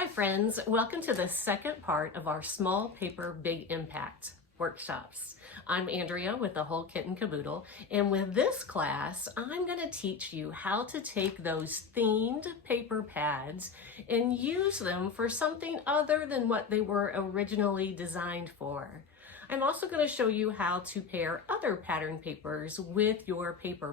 Hi friends, welcome to the second part of our Small Paper Big Impact workshops. I'm Andrea with the Whole Kit and Caboodle, and with this class I'm going to teach you how to take those themed paper pads and use them for something other than what they were originally designed for. I'm also going to show you how to pair other pattern papers with your paper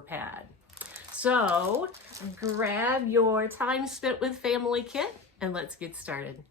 pad. So grab your time spent with family kit and let's get started.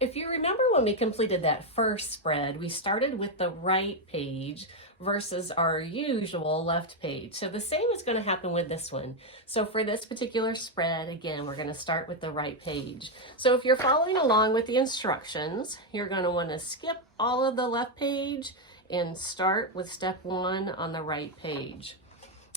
If you remember when we completed that first spread, we started with the right page versus our usual left page. So the same is going to happen with this one. So for this particular spread, again, we're going to start with the right page. So if you're following along with the instructions, you're going to want to skip all of the left page and start with step 1 on the right page.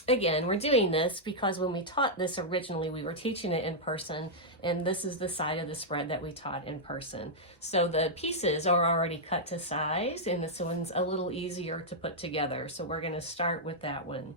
Again, we're doing this because when we taught this originally, we were teaching it in person, and this is the side of the spread that we taught in person. So the pieces are already cut to size, and this one's a little easier to put together. So we're going to start with that one.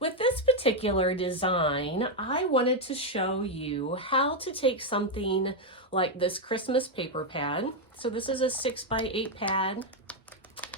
With this particular design, I wanted to show you how to take something like this Christmas paper pad. So this is a 6x8 pad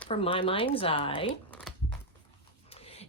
from My Mind's Eye.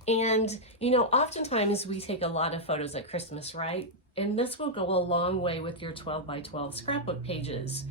And, you know, oftentimes we take a lot of photos at Christmas, right? And this will go a long way with your 12x12 scrapbook pages.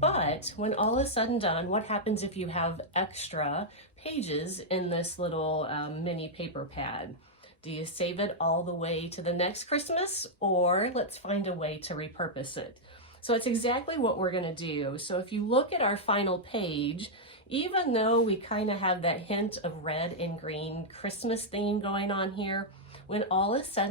But when all is said and done, what happens if you have extra pages in this little mini paper pad? Do you save it all the way to the next Christmas, or let's find a way to repurpose it? So it's exactly what we're going to do. So if you look at our final page, even though we kind of have that hint of red and green Christmas theme going on here, when all is said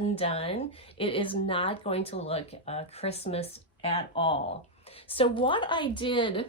and done, it is not going to look Christmas at all. So what I did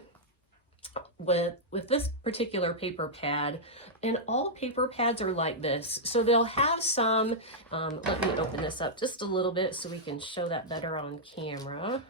with this particular paper pad, and all paper pads are like this, so they'll have some, let me open this up just a little bit so we can show that better on camera.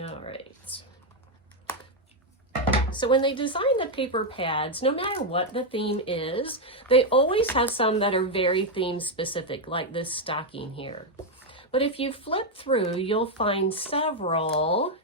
All right. So when they design the paper pads, no matter what the theme is, they always have some that are very theme specific, like this stocking here. But if you flip through, you'll find several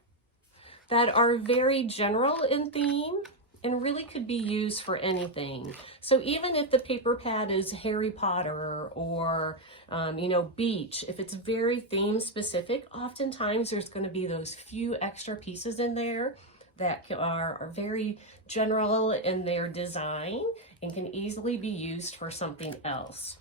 that are very general in theme and really could be used for anything. So even if the paper pad is Harry Potter or, you know, beach, if it's very theme specific, oftentimes there's going to be those few extra pieces in there that are very general in their design and can easily be used for something else.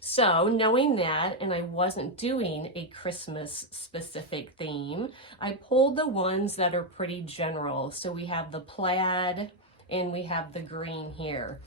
So knowing that, and I wasn't doing a Christmas specific theme, I pulled the ones that are pretty general. So we have the plaid and we have the green here.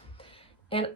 And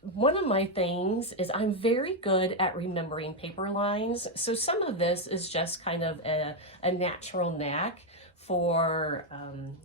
one of my things is I'm very good at remembering paper lines. So some of this is just kind of a natural knack for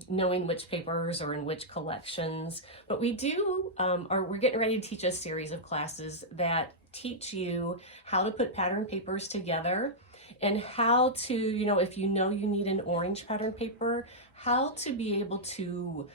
knowing which papers are in which collections. But we do, we're getting ready to teach a series of classes that teach you how to put pattern papers together and how to, you know, if you know you need an orange pattern paper, how to be able to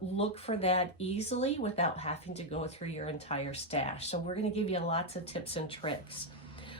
look for that easily without having to go through your entire stash. So we're going to give you lots of tips and tricks.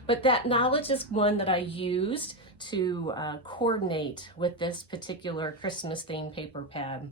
But that knowledge is one that I used to coordinate with this particular Christmas themed paper pad.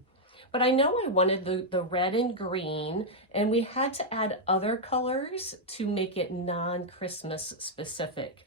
But I know I wanted the red and green, and we had to add other colors to make it non-Christmas specific.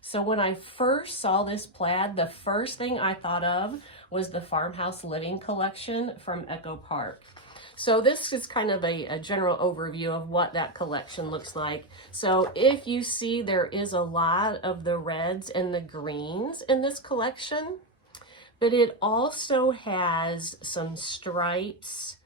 So when I first saw this plaid, the first thing I thought of was the Farmhouse Living collection from Echo Park. So this is kind of a general overview of what that collection looks like. So if you see, there is a lot of the reds and the greens in this collection, but it also has some stripes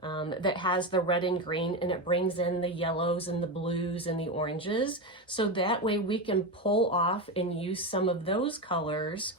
that has the red and green, and it brings in the yellows and the blues and the oranges. So that way we can pull off and use some of those colors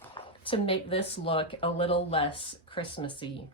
to make this look a little less Christmassy.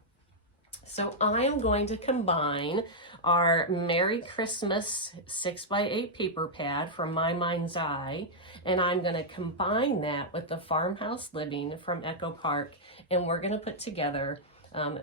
So I am going to combine our Merry Christmas 6x8 paper pad from My Mind's Eye, and I'm going to combine that with the Farmhouse Living from Echo Park, and we're going to put together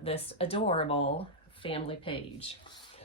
this adorable family page.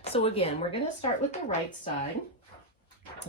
So again, we're going to start with the right side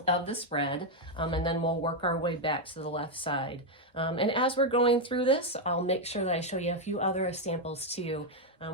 of the spread, and then we'll work our way back to the left side. And as we're going through this, I'll make sure that I show you a few other samples too.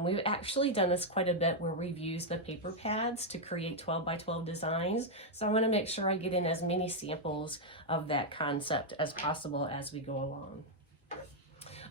We've actually done this quite a bit where we've used the paper pads to create 12x12 designs. So I want to make sure I get in as many samples of that concept as possible as we go along.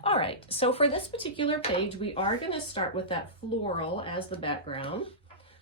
All right, so for this particular page, we are going to start with that floral as the background.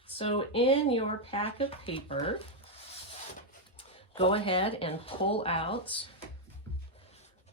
So in your pack of paper, go ahead and pull out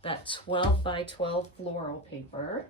that 12x12 floral paper.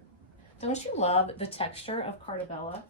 Don't you love the texture of Cartabella?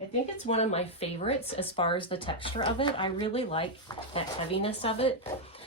I think it's one of my favorites as far as the texture of it. I really like that heaviness of it.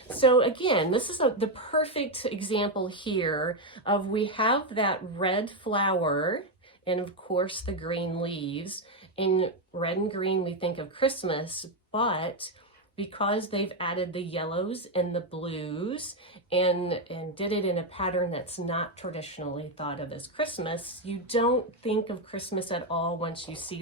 So again, this is the perfect example here of we have that red flower and of course the green leaves. In red and green, we think of Christmas, but because they've added the yellows and the blues and did it in a pattern that's not traditionally thought of as Christmas, you don't think of Christmas at all once you see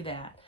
that.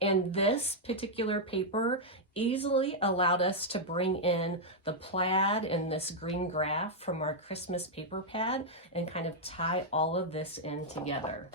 And this particular paper easily allowed us to bring in the plaid and this green graph from our Christmas paper pad and kind of tie all of this in together.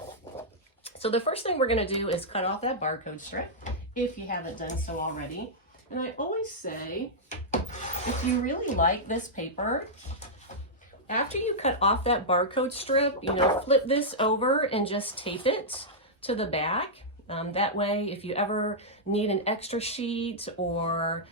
So the first thing we're going to do is cut off that barcode strip if you haven't done so already. And I always say, if you really like this paper, after you cut off that barcode strip, flip this over and just tape it to the back. That way, if you ever need an extra sheet or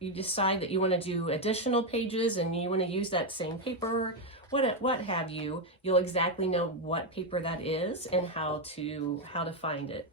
you decide that you want to do additional pages and you want to use that same paper, what have you, you'll exactly know what paper that is and how to find it.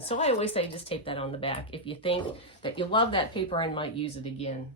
So I always say just tape that on the back if you think that you love that paper and might use it again.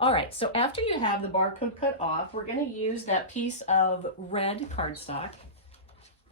All right, so after you have the barcode cut off, we're going to use that piece of red cardstock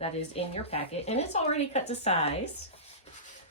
that is in your packet, and it's already cut to size.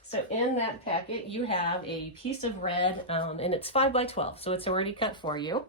So in that packet, you have a piece of red, and it's 5x12, so it's already cut for you.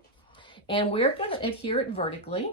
And we're going to adhere it vertically,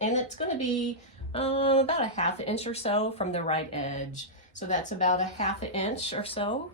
and it's going to be about a 1/2 inch or so from the right edge. So that's about a 1/2 inch or so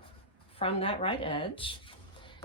from that right edge.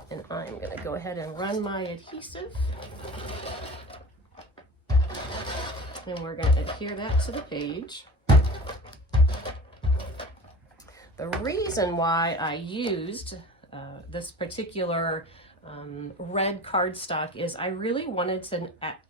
And I'm going to go ahead and run my adhesive. And we're going to adhere that to the page. The reason why I used this particular red cardstock is I really wanted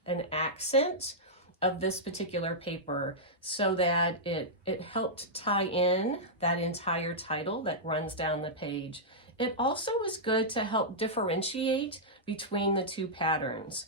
an accent of this particular paper so that it helped tie in that entire title that runs down the page. It also was good to help differentiate between the two patterns.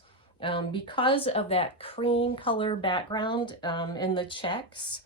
Because of that cream color background in the checks,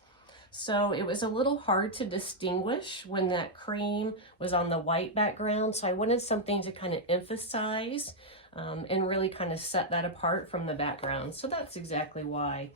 so it was a little hard to distinguish when that cream was on the white background. So I wanted something to kind of emphasize and really kind of set that apart from the background. So that's exactly why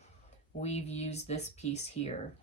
we've used this piece here.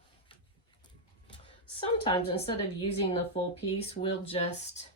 Sometimes instead of using the full piece, we'll just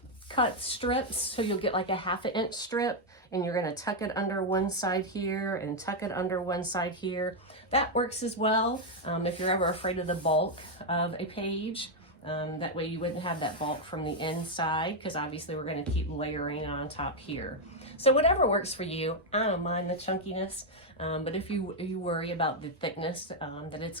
cut strips. So you'll get like a 1/2 inch strip, and you're going to tuck it under one side here and tuck it under one side here. That works as well if you're ever afraid of the bulk of a page. That way you wouldn't have that bulk from the inside, because obviously we're going to keep layering on top here. So whatever works for you. I don't mind the chunkiness, but if you worry about the thickness that it's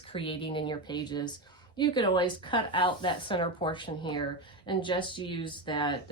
creating in your pages, you could always cut out that center portion here and just use that,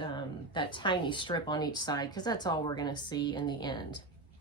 that tiny strip on each side, because that's all we're going to see in the end.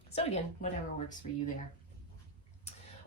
So again, whatever works for you there.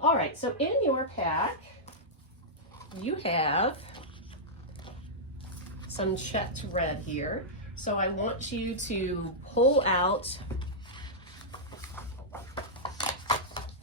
All right, so in your pack, you have some checked red here. So I want you to pull out,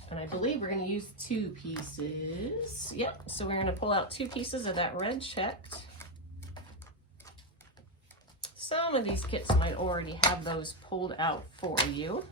and I believe we're going to use 2 pieces. Yep, so we're going to pull out 2 pieces of that red checked. Some of these kits might already have those pulled out for you,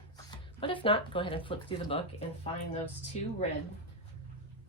but if not, go ahead and flip through the book and find those 2 red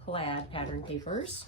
Plaid pattern papers.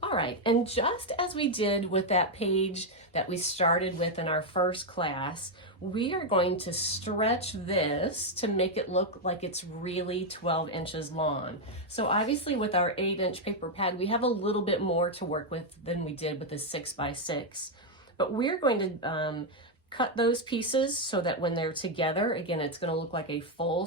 All right, and just as we did with that page that we started with in our first class, we are going to stretch this to make it look like it's really 12 inches long. So obviously with our 8-inch paper pad, we have a little bit more to work with than we did with the 6x6. But we're going to cut those pieces so that when they're together, again, it's going to look like a full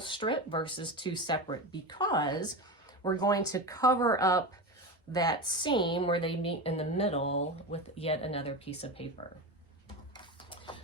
strip versus two separate, because we're going to cover up that seam where they meet in the middle with yet another piece of paper.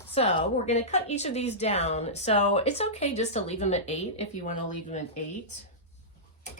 So we're going to cut each of these down. So it's okay just to leave them at 8 if you want to leave them at 8.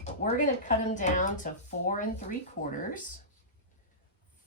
But we're going to cut them down to 4 3/4.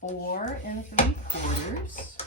4 3/4.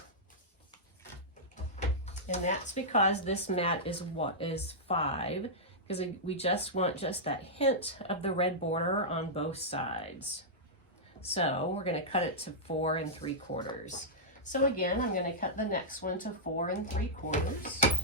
And that's because this mat is 5, because we just want that hint of the red border on both sides. So we're going to cut it to 4 3/4. So again, I'm going to cut the next one to 4 3/4.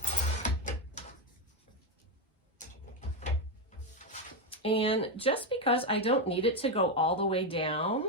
And just because I don't need it to go all the way down,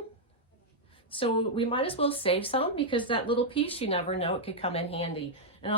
so we might as well save some, because that little piece, you never know, it could come in handy. And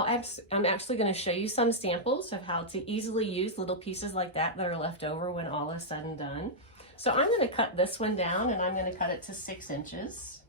I'm actually going to show you some samples of how to easily use little pieces like that are left over when all is said and done. So I'm going to cut this one down, and I'm going to cut it to 6 inches.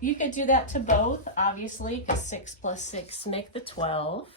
You could do that to both, obviously, because 6 + 6 make the 12.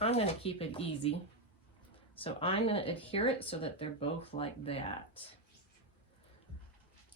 I'm going to keep it easy. So I'm going to adhere it so that they're both like that.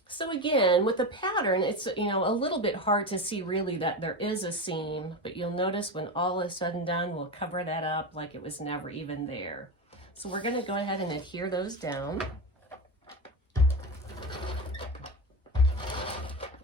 So again, with the pattern, it's, you know, a little bit hard to see really that there is a seam, but you'll notice when all is said and done, we'll cover that up like it was never even there. So we're going to go ahead and adhere those down.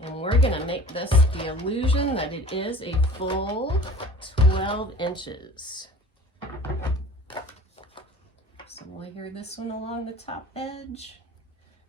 And we're going to make this the illusion that it is a full 12 inches. So we'll adhere this one along the top edge.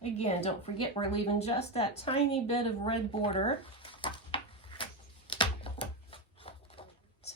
Again, don't forget we're leaving just that tiny bit of red border.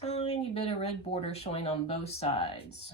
Tiny bit of red border showing on both sides.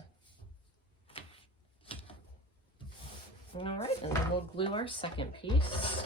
All right, and then we'll glue our second piece.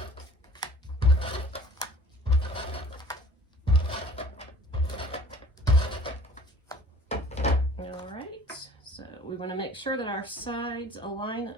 All right, so we want to make sure that our sides line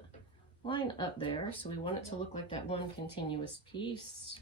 up there. So we want it to look like that one continuous piece.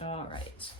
All right.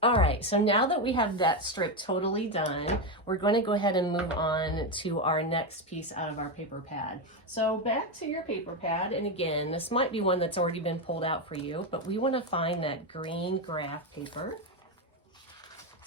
All right, so now that we have that strip totally done, we're going to go ahead and move on to our next piece out of our paper pad. So back to your paper pad, and again, this might be one that's already been pulled out for you, but we want to find that green graph paper.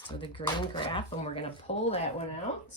So the green graph, and we're going to pull that one out.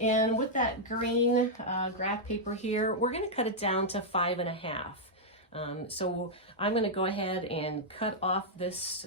And with that green graph paper here, we're going to cut it down to 5 1/2. So I'm going to go ahead and cut off this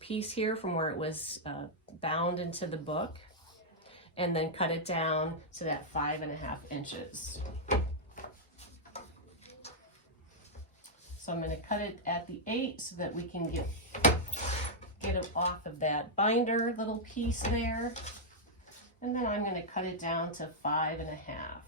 piece here from where it was bound into the book, and then cut it down to that 5 1/2 inches. So I'm going to cut it at the 8 so that we can get it off of that binder little piece there. And then I'm going to cut it down to 5 1/2.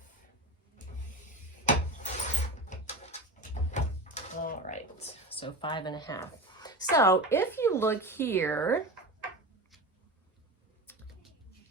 All right, so 5 1/2. So if you look here,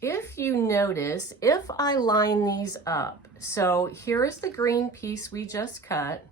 if you notice, if I line these up, so here is the green piece we just cut,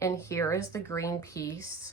and here is the green piece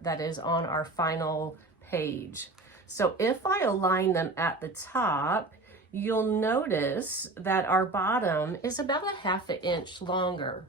that is on our final page. So if I align them at the top, you'll notice that our bottom is about 1/2 inch longer.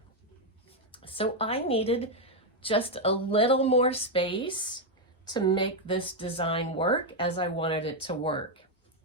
So I needed just a little more space to make this design work as I wanted it to work.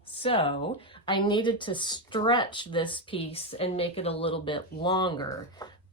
So I needed to stretch this piece and make it a little bit longer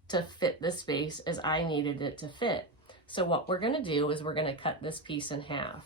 to fit the space as I needed it to fit. So what we're going to do is we're going to cut this piece in half.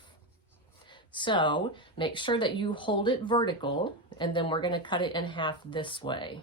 So make sure that you hold it vertical, and then we're going to cut it in half this way.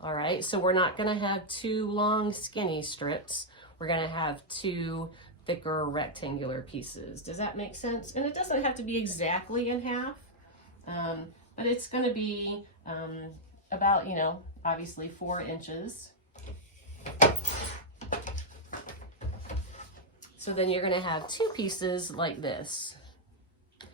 All right, so we're not going to have 2 long skinny strips. We're going to have 2 thicker rectangular pieces. Does that make sense? And it doesn't have to be exactly in half, but it's going to be about, you know, obviously 4 inches. So then you're going to have 2 pieces like this.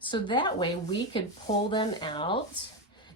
So that way we could pull them out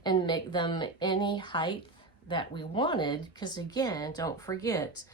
and make them any height that we wanted, because again, don't forget,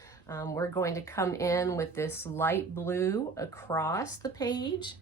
we're going to come in with this light blue across the page,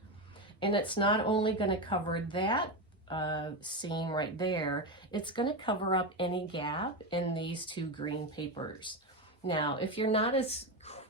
and it's not only going to cover that seam right there, it's going to cover up any gap in these 2 green papers. Now, if you're not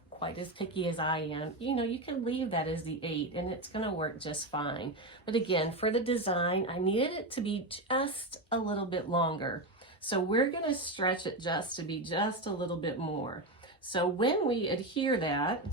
quite as picky as I am, you know, you can leave that as the 8 and it's going to work just fine. But again, for the design, I needed it to be just a little bit longer. So we're going to stretch it just to be just a little bit more. So when we adhere that,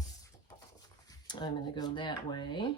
I'm going to go that way.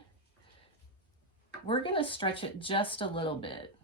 We're going to stretch it just a little bit.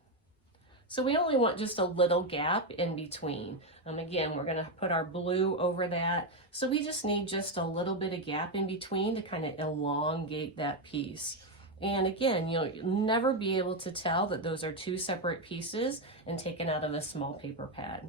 So we only want just a little gap in between. Again, we're going to put our blue over that. So we just need just a little bit of gap in between to kind of elongate that piece. And again, you'll never be able to tell that those are 2 separate pieces and taken out of a small paper pad.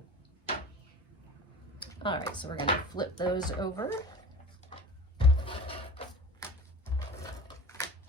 All right, so we're going to flip those over.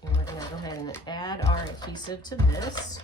And we're going to go ahead and add our adhesive to this.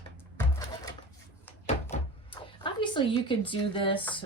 Obviously, you could do this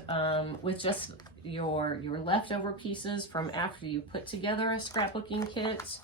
with just your leftover pieces from after you put together a scrapbooking kit.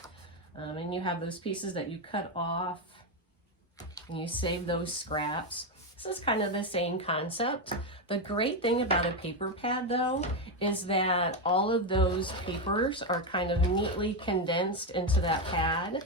And you have those pieces that you cut off and you save those scraps. This is kind of the same concept. The great thing about a paper pad, though, is that all of those papers are kind of neatly condensed into that pad,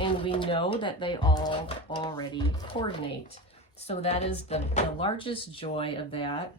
and we know that they all already coordinate. So that is the largest joy of that,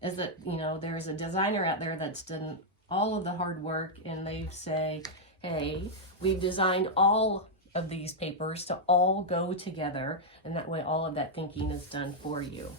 is that, you know, there's a designer out there that's done all of the hard work, and they say, hey, we've designed all of these papers to all go together, and that way all of that thinking is done for you.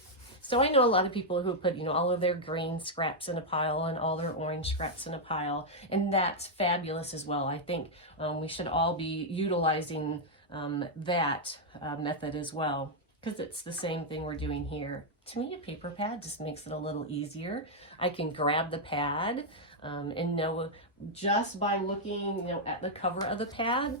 So I know a lot of people who put, you know, all of their green scraps in a pile and all their orange scraps in a pile, and that's fabulous as well. I think we should all be utilizing that method as well, because it's the same thing we're doing here. To me, a paper pad just makes it a little easier. I can grab the pad and know just by looking, you know, at the cover of the pad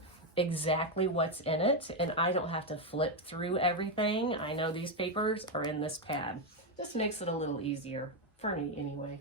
exactly what's in it, and I don't have to flip through everything. I know these papers are in this pad. Just makes it a little easier for me anyway.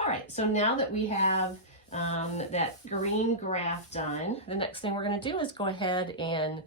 All right, so now that we have that green graph done, the next thing we're going to do is go ahead and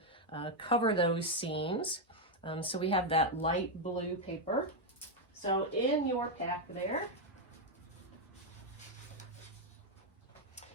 cover those seams. So we have that light blue paper. So in your pack there,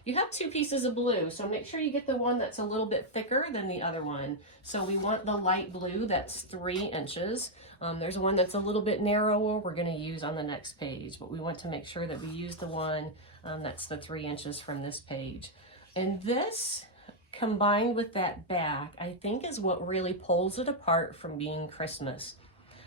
you have 2 pieces of blue, so make sure you get the one that's a little bit thicker than the other one. So we want the light blue, that's 3 inches. There's one that's a little bit narrower we're going to use on the next page, but we want to make sure that we use the one that's the 3 inches from this page. And this, combined with that back, I think is what really pulls it apart from being Christmas.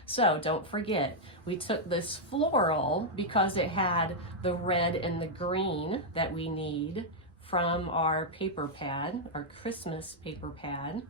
So don't forget, we took this floral because it had the red and the green that we need from our paper pad, our Christmas paper pad.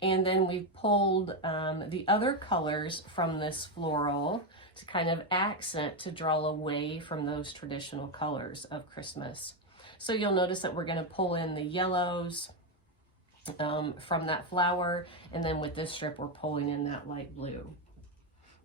And then we pulled the other colors from this floral to kind of accent, to draw away from those traditional colors of Christmas. So you'll notice that we're going to pull in the yellows from that flower, and then with this strip we're pulling in that light blue.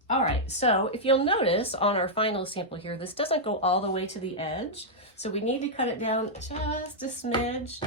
All right, so if you'll notice on our final sample here, this doesn't go all the way to the edge, so we need to cut it down just a smidge.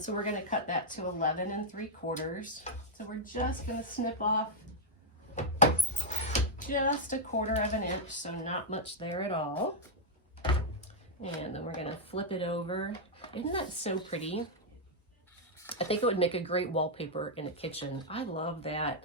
So we're going to cut that to 11 3/4. So we're just going to snip off just 1/4 of an inch, so not much there at all. And then we're going to flip it over. Isn't that so pretty? I think it would make a great wallpaper in a kitchen. I love that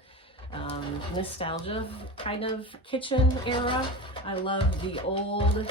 nostalgia kind of kitchen era. I love the old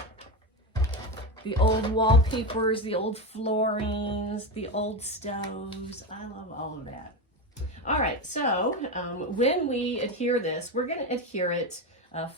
wallpapers, the old floorings, the old stoves. I love all of that. All right, so when we adhere this, we're going to adhere it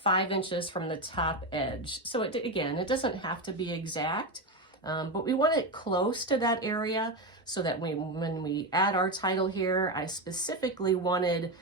5 inches from the top edge. So again, it doesn't have to be exact. but we want it close to that area so that when we add our title here, I specifically wanted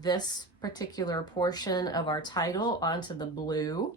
this particular portion of our title onto the blue.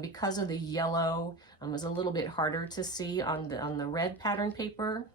Because of the yellow, it was a little bit harder to see on the red pattern paper.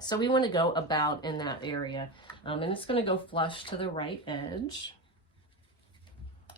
So we want to go about in that area. And it's going to go flush to the right edge.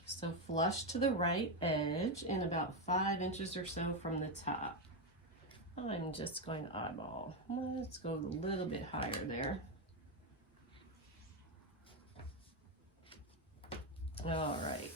So flush to the right edge and about 5 inches or so from the top. I'm just going to eyeball. Let's go a little bit higher there. All right.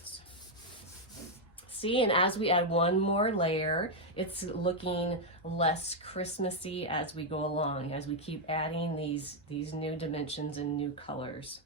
See, and as we add one more layer, it's looking less Christmassy as we go along, as we keep adding these new dimensions and new colors.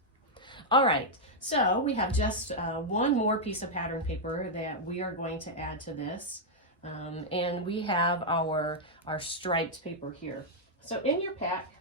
All right, so we have just one more piece of pattern paper that we are going to add to this. And we have our striped paper here. So in your pack,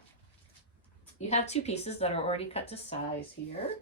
you have 2 pieces that are already cut to size here.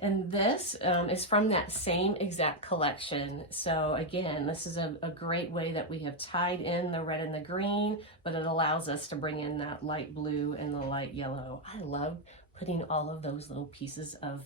And this is from that same exact collection. So again, this is a great way that we have tied in the red and the green, but it allows us to bring in that light blue and the light yellow. I love putting all of those little pieces of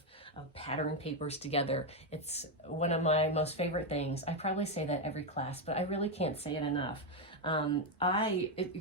pattern papers together. It's one of my most favorite things. I probably say that every class, but I really can't say it enough.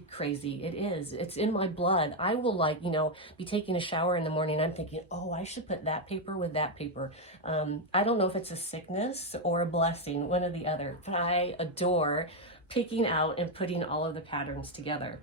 Crazy, it is. It's in my blood. I will, like, you know, be taking a shower in the morning. I'm thinking, oh, I should put that paper with that paper. I don't know if it's a sickness or a blessing, one or the other, but I adore picking out and putting all of the patterns together.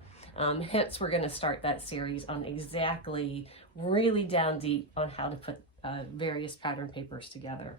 Hence, we're going to start that series on exactly, really down deep on how to put various pattern papers together.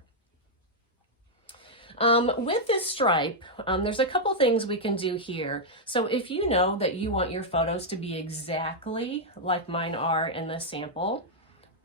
With this stripe, there's a couple things we can do here. So if you know that you want your photos to be exactly like mine are in the sample,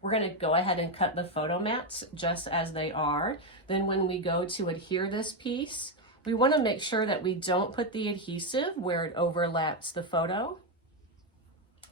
we're going to go ahead and cut the photo mats just as they are. Then when we go to adhere this piece, we want to make sure that we don't put the adhesive where it overlaps the photo,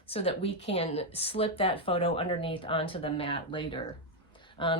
so that we can slip that photo underneath onto the mat later.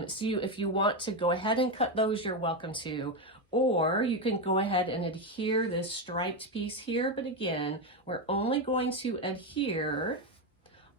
So if you want to go ahead and cut those, you're welcome to, or you can go ahead and adhere this striped piece here. But again, we're only going to adhere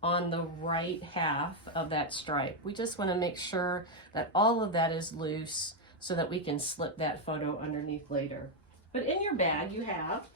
on the right half of that stripe. We just want to make sure that all of that is loose so that we can slip that photo underneath later. But in your bag, you have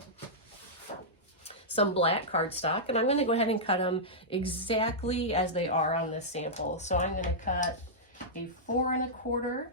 some black cardstock, and I'm going to go ahead and cut them exactly as they are on this sample. So I'm going to cut a 4 1/4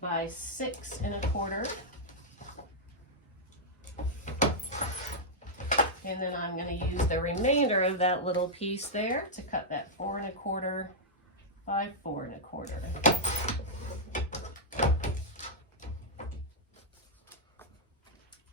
by 6 1/4, and then I'm going to use the remainder of that little piece there to cut that 4 1/4 by 4 1/4.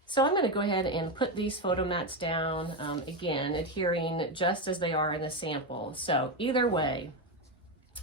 So I'm going to go ahead and put these photo mats down, again, adhering just as they are in the sample. So either way,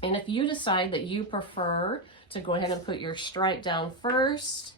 and if you decide that you prefer to go ahead and put your stripe down first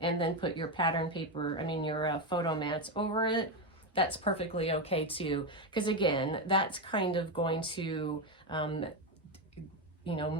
and then put your pattern paper, your photo mats over it, that's perfectly okay too. Because again, that's kind of going to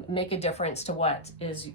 make a difference to what is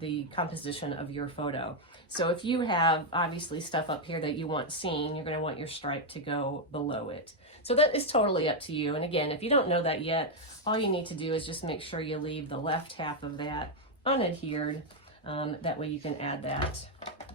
the composition of your photo. So if you have obviously stuff up here that you want seen, you're going to want your stripe to go below it. So that is totally up to you. And again, if you don't know that yet, all you need to do is just make sure you leave the left half of that unadhered. That way you can add that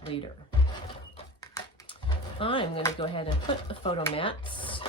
later. I'm going to go ahead and put the photo mats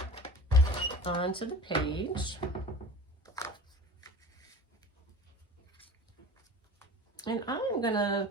onto the page. And I'm going to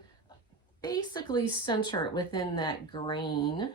basically center it within that green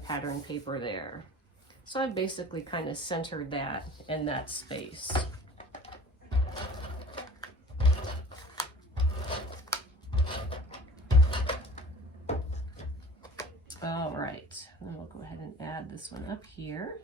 pattern paper there. So I've basically kind of centered that in that space. All right, then we'll go ahead and add this one up here.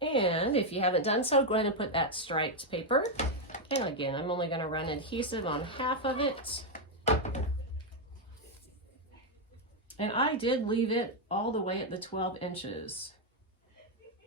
And if you haven't done so, go ahead and put that striped paper. And again, I'm only going to run adhesive on half of it. And I did leave it all the way at the 12 inches.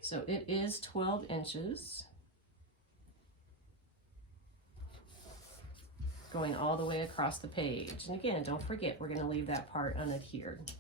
So it is 12 inches. going all the way across the page. And again, don't forget, we're going to leave that part unadhered.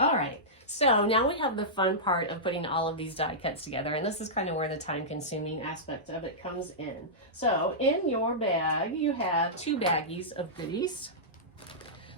All right, so now we have the fun part of putting all of these die cuts together, and this is kind of where the time-consuming aspect of it comes in. So in your bag, you have 2 baggies of goodies.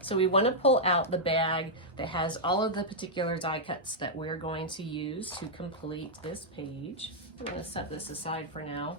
So we want to pull out the bag that has all of the particular die cuts that we're going to use to complete this page. I'm going to set this aside for now.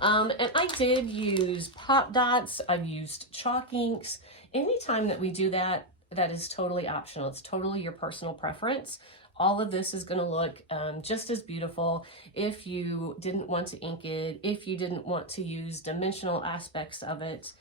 And I did use pop dots. I've used chalk inks. Anytime that we do that, that is totally optional. It's totally your personal preference. All of this is going to look just as beautiful if you didn't want to ink it, if you didn't want to use dimensional aspects of it.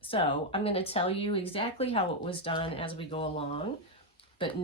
So I'm going to tell you exactly how it was done as we go along. But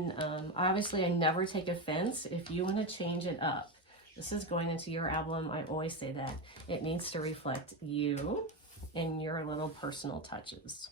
obviously I never take offense if you want to change it up. This is going into your album. I always say that. It needs to reflect you and your little personal touches.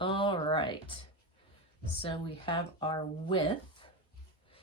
All right, so we have our width.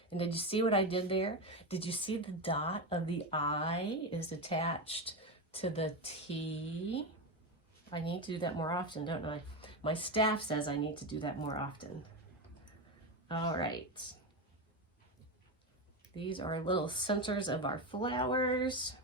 And did you see what I did there? Did you see the dot of the I is attached to the T? I need to do that more often, don't I? My staff says I need to do that more often. All right. These are little centers of our flowers.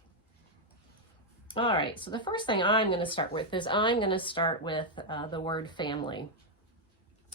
All right, so the first thing I'm going to start with is I'm going to start with the word family.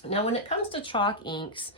Now, when it comes to chalk inks,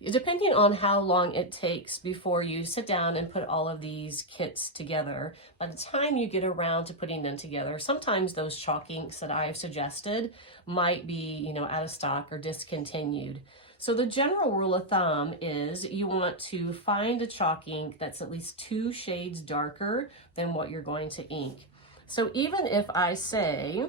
depending on how long it takes before you sit down and put all of these kits together, by the time you get around to putting them together, sometimes those chalk inks that I have suggested might be, out of stock or discontinued. So the general rule of thumb is you want to find a chalk ink that's at least 2 shades darker than what you're going to ink. So even if I say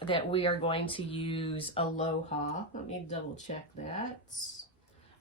that we are going to use Aloha, let me double check that.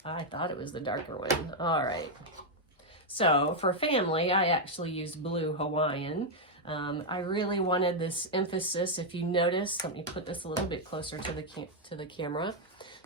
I thought it was the darker one. All right. So for family, I actually used Blue Hawaiian. I really wanted this emphasis. If you notice, let me put this a little bit closer to the camera.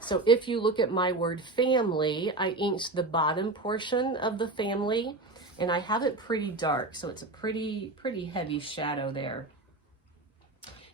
So if you look at my word family, I inked the bottom portion of the family, and I have it pretty dark, so it's a pretty heavy shadow there.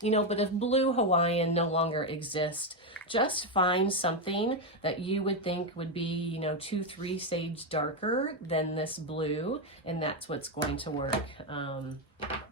But if Blue Hawaiian no longer exists, just find something that you would think would be, 2-3 shades darker than this blue, and that's what's going to work,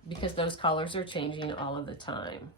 because those colors are changing all of the time.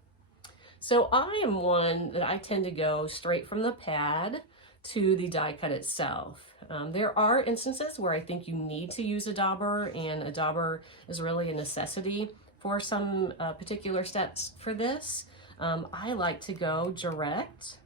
So I am one that I tend to go straight from the pad to the die cut itself. There are instances where I think you need to use a dauber, and a dauber is really a necessity for some particular steps for this. I like to go direct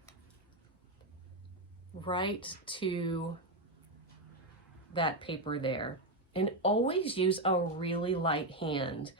right to that paper there, and always use a really light hand.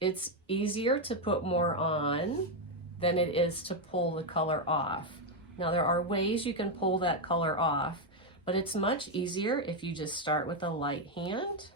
It's easier to put more on than it is to pull the color off. Now there are ways you can pull that color off, but it's much easier if you just start with a light hand.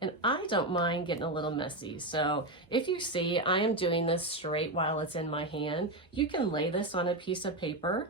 And I don't mind getting a little messy. So if you see I am doing this straight while it's in my hand, you can lay this on a piece of paper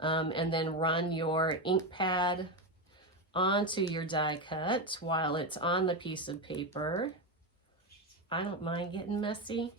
and then run your ink pad onto your die cut while it's on the piece of paper. I don't mind getting messy.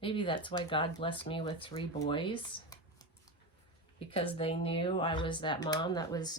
Maybe that's why God blessed me with 3 boys, because they knew I was that mom that was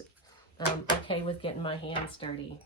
okay with getting my hands dirty.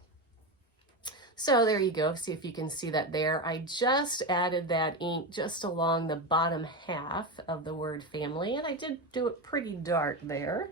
So there you go. See if you can see that there. I just added that ink just along the bottom half of the word family, and I did do it pretty dark there.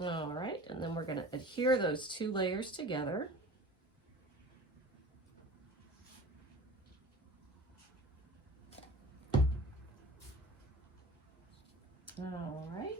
All right, and then we're going to adhere those 2 layers together. All right.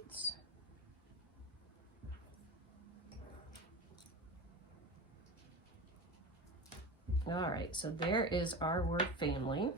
All right, so there is our word family.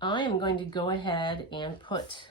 I am going to go ahead and put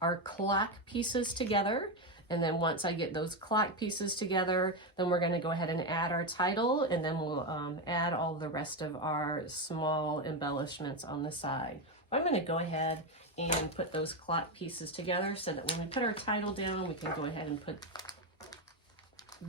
our clock pieces together. And then once I get those clock pieces together, then we're going to go ahead and add our title, and then we'll add all the rest of our small embellishments on the side. I'm going to go ahead and put those clock pieces together so that when we put our title down, we can go ahead and put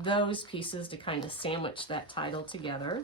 those pieces to kind of sandwich that title together.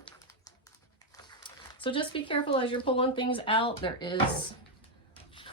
So just be careful as you're pulling things out. There is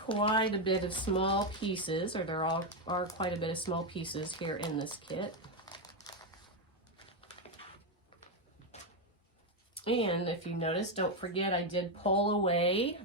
quite a bit of small pieces, or there are quite a bit of small pieces here in this kit. And if you notice, don't forget I did pull away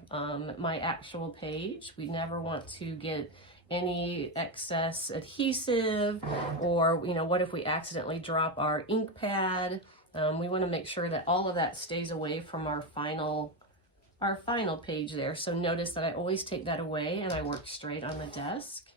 my actual page. We never want to get any excess adhesive, or you know, what if we accidentally drop our ink pad? We want to make sure that all of that stays away from our final page there. So notice that I always take that away and I work straight on the desk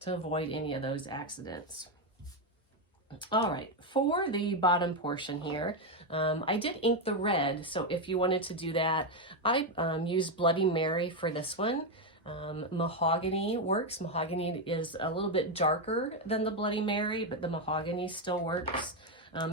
to avoid any of those accidents. All right, for the bottom portion here, I did ink the red. So if you wanted to do that, I used Bloody Mary for this one. Mahogany works. Mahogany is a little bit darker than the Bloody Mary, but the mahogany still works.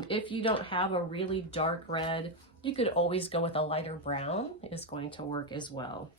If you don't have a really dark red, you could always go with a lighter brown. Is going to work as well.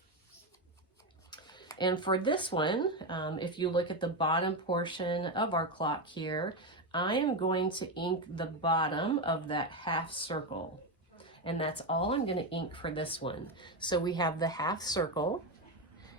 And for this one, if you look at the bottom portion of our clock here, I am going to ink the bottom of that half circle. And that's all I'm going to ink for this one. So we have the half circle,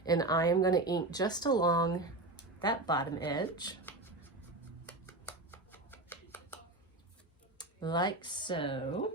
and I am going to ink just along that bottom edge, like so.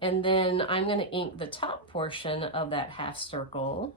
And then I'm going to ink the top portion of that half circle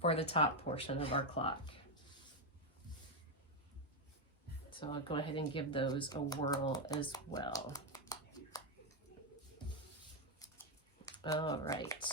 for the top portion of our clock. So I'll go ahead and give those a whirl as well. All right.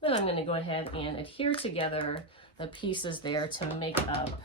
Then I'm going to go ahead and adhere together the pieces there to make up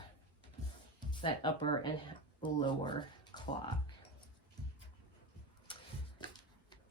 that upper and lower clock.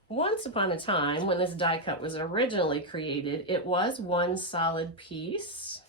Once upon a time, when this die cut was originally created, it was one solid piece.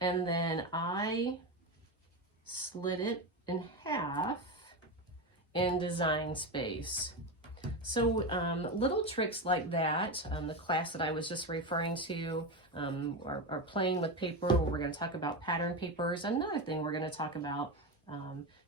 And then I slid it in half in Design Space. So little tricks like that, the class that I was just referring to, are playing with paper, where we're going to talk about pattern papers. Another thing we're going to talk about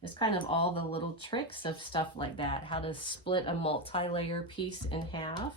is kind of all the little tricks of stuff like that, how to split a multi-layer piece in half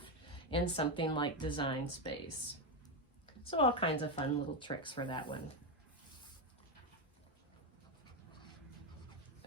in something like Design Space. So all kinds of fun little tricks for that one.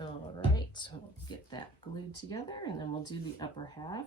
All right, so we'll get that glued together, and then we'll do the upper half.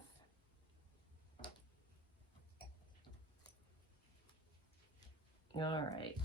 All right.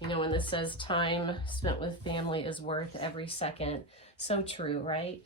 You know, when this says time spent with family is worth every second, so true, right?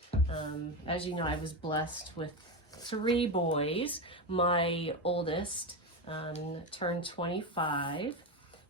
As you know, I was blessed with 3 boys. My oldest turned 25.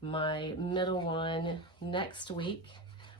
My middle one next week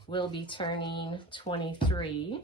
will be turning 23,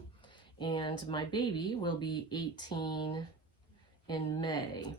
and my baby will be 18 in May.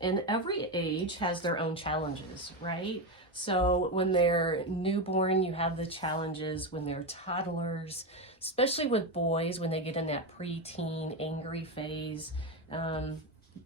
And every age has their own challenges, right? So when they're newborn, you have the challenges. When they're toddlers, especially with boys, when they get in that preteen angry phase,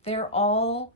they're all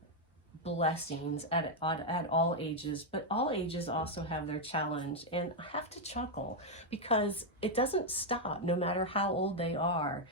blessings at all ages, but all ages also have their challenge. And I have to chuckle because it doesn't stop no matter how old they are.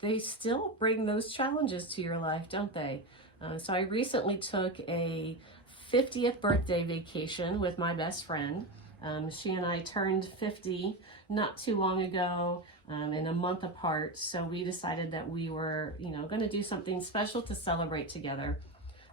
They still bring those challenges to your life, don't they? So I recently took a 50th birthday vacation with my best friend. She and I turned 50 not too long ago, and a month apart. So we decided that we were, going to do something special to celebrate together.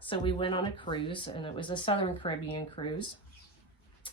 So we went on a cruise, and it was a Southern Caribbean cruise.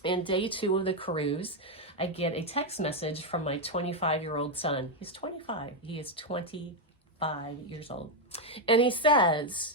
And day 2 of the cruise, I get a text message from my 25-year-old son. He's 25. He is 25 years old. And he says,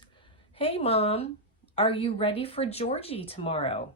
"Hey, Mom, are you ready for Georgie tomorrow?"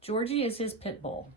Georgie is his pit bull.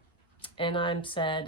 And I said,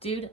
"Dude,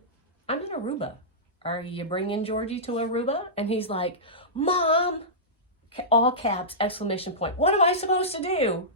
I'm in Aruba. Are you bringing Georgie to Aruba?" And he's like, "Mom," all caps, exclamation point, "what am I supposed to do?"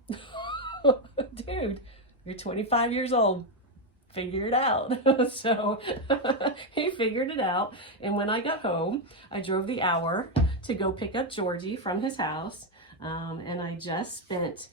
Dude, you're 25 years old. figure it out. So he figured it out. And when I got home, I drove the hour to go pick up Georgie from his house. And I just spent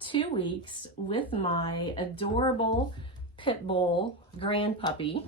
2 weeks with my adorable pit bull grand puppy.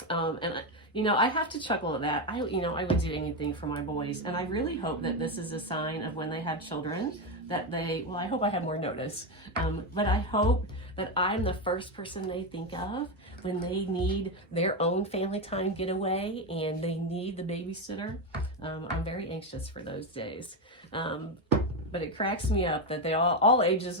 I have to chuckle at that. I would do anything for my boys. And I really hope that this is a sign of when they have children that I hope I have more notice. But I hope that I'm the first person they think of when they need their own family time getaway and they need the babysitter. I'm very anxious for those days. But it cracks me up that they all ages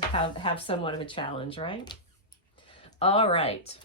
have somewhat of a challenge, right? All right.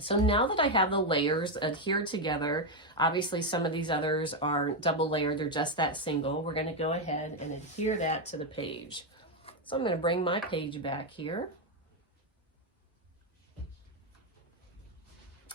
So now that I have the layers adhered together, obviously some of these others are double layered, they're just that single. We're going to go ahead and adhere that to the page. So I'm going to bring my page back here.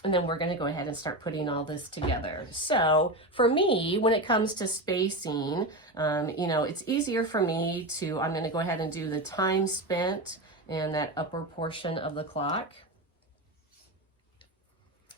And then we're going to go ahead and start putting all this together. So for me, when it comes to spacing, it's easier for me I'm going to go ahead and do the time spent in that upper portion of the clock,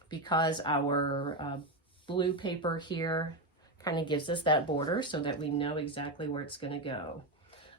because our blue paper here kind of gives us that border so that we know exactly where it's going to go.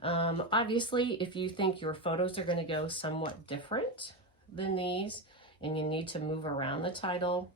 Obviously, if you think your photos are going to go somewhat different than these and you need to move around the title,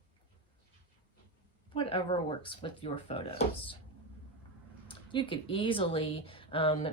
whatever works with your photos. You could easily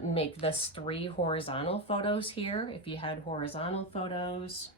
make this 3 horizontal photos here if you had horizontal photos,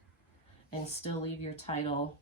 and still leave your title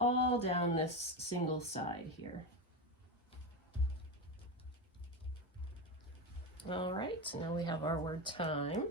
all down this single side here. All right, so now we have our word time.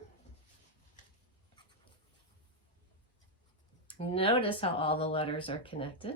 Notice how all the letters are connected.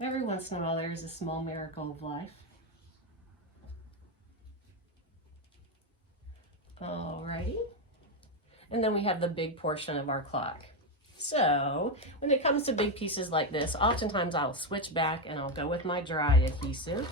Every once in a while there's a small miracle of life. All righty. And then we have the big portion of our clock. So when it comes to big pieces like this, oftentimes I'll switch back and I'll go with my dry adhesive.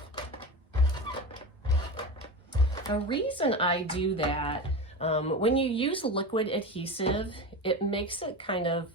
The reason I do that, when you use liquid adhesive, it makes it kind of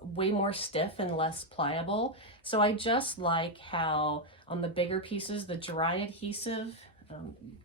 way more stiff and less pliable. So I just like how on the bigger pieces, the dry adhesive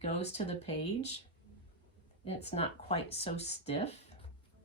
goes to the page. It's not quite so stiff.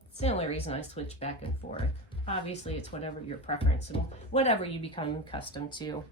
It's the only reason I switch back and forth. Obviously, it's whatever your preference and whatever you become accustomed to.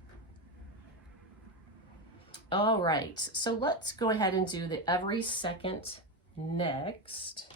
All right, so let's go ahead and do the every second next.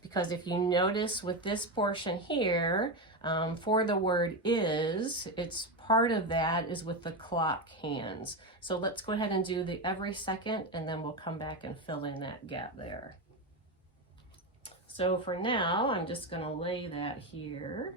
Because if you notice with this portion here, for the word is, it's part of that is with the clock hands. So let's go ahead and do the every second, and then we'll come back and fill in that gap there. So for now, I'm just going to lay that here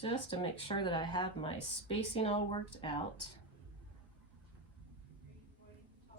just to make sure that I have my spacing all worked out.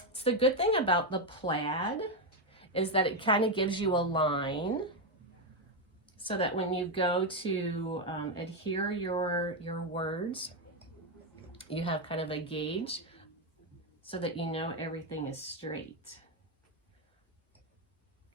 It's the good thing about the plaid is that it kind of gives you a line so that when you go to adhere your words, you have kind of a gauge so that you know everything is straight.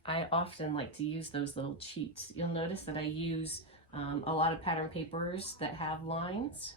I often like to use those little cheats. You'll notice that I use a lot of pattern papers that have lines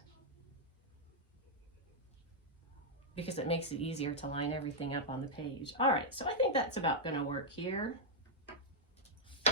because it makes it easier to line everything up on the page. All right, so I think that's about going to work here.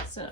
So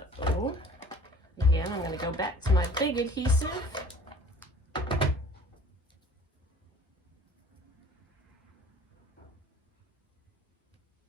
again, I'm going to go back to my big adhesive.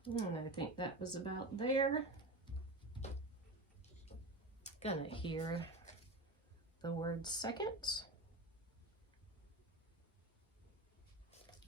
And I think that was about there. Gonna adhere the word second.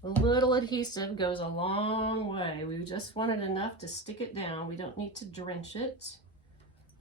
A little adhesive goes a long way. We just want it enough to stick it down. We don't need to drench it.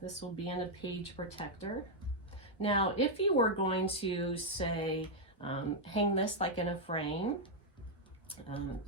This will be in a page protector. Now, if you were going to say, hang this like in a frame,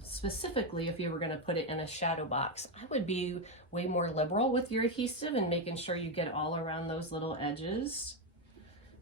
specifically if you were going to put it in a shadow box, I would be way more liberal with your adhesive and making sure you get all around those little edges,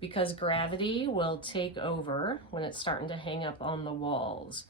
because gravity will take over when it's starting to hang up on the walls.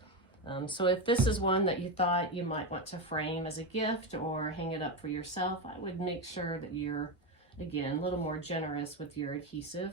So if this is one that you thought you might want to frame as a gift or hang it up for yourself, I would make sure that you're, again, a little more generous with your adhesive.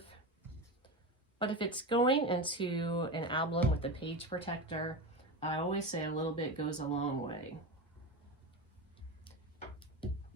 But if it's going into an album with a page protector, I always say a little bit goes a long way.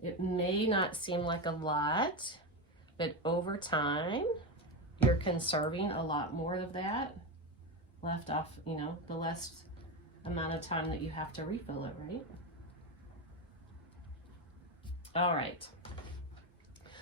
It may not seem like a lot, but over time, you're conserving a lot more of that left off, you know, the less amount of time that you have to refill it, right? All right.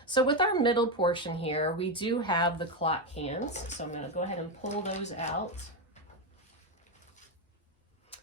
So with our middle portion here, we do have the clock hands. So I'm going to go ahead and pull those out.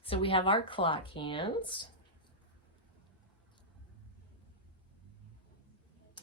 So we have our clock hands.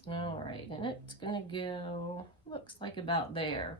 All right, and it's going to go, looks like about there.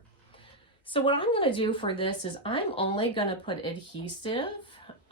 So what I'm going to do for this is I'm only going to put adhesive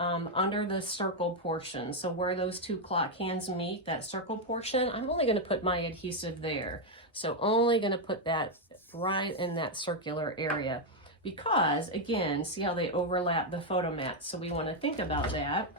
under the circle portion. So where those two clock hands meet, that circle portion, I'm only going to put my adhesive there. So only going to put that right in that circular area because, again, see how they overlap the photo mats. So we want to think about that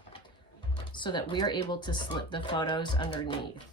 so that we are able to slip the photos underneath.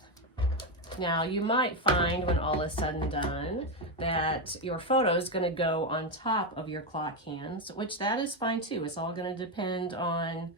Now, you might find when all is said and done that your photo is going to go on top of your clock hands, which that is fine too. It's all going to depend on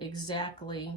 exactly,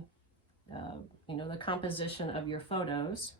you know, the composition of your photos.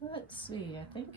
Let's see, I think,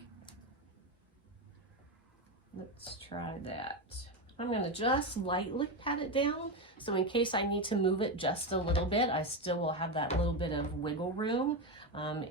let's try that. I'm going to just lightly pat it down. So in case I need to move it just a little bit, I still will have that little bit of wiggle room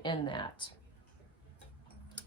in that.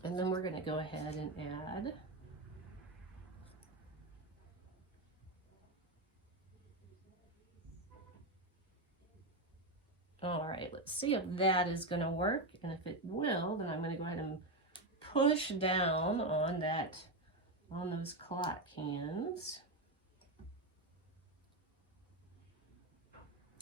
And then we're going to go ahead and add all right, let's see if that is going to work. And if it will, then I'm going to go ahead and push down on that, on those clock hands.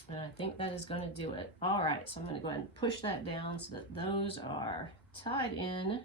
And I think that is going to do it. All right, so I'm going to go ahead and push that down so that those are tied in.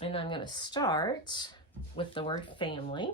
And I'm going to start with the word family.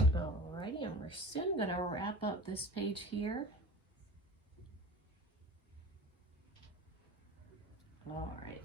Alrighty, and we're soon going to wrap up this page here. All right.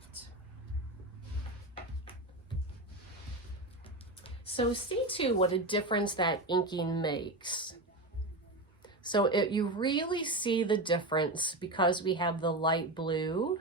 So see too what a difference that inking makes. So you really see the difference because we have the light blue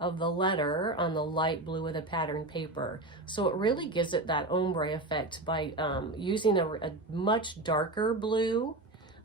of the letter on the light blue of the pattern paper. So it really gives it that ombre effect by using a much darker blue.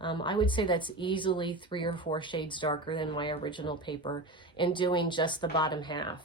I would say that's easily 3 or 4 shades darker than my original paper, and doing just the bottom half.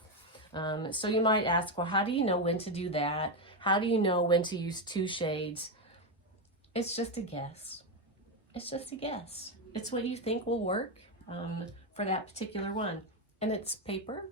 So you might ask, well, how do you know when to do that? How do you know when to use 2 shades? It's just a guess. It's just a guess. It's what you think will work for that particular one. And it's paper.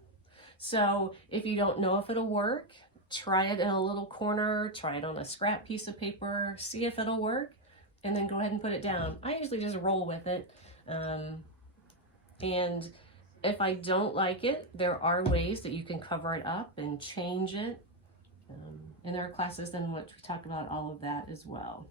So if you don't know if it'll work, try it in a little corner, try it on a scrap piece of paper, see if it'll work, and then go ahead and put it down. I usually just roll with it. And if I don't like it, there are ways that you can cover it up and change it. And there are classes in which we talk about all of that as well.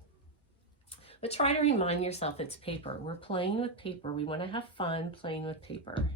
But try to remind yourself it's paper. We're playing with paper. We want to have fun playing with paper.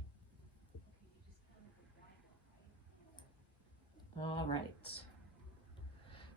All right.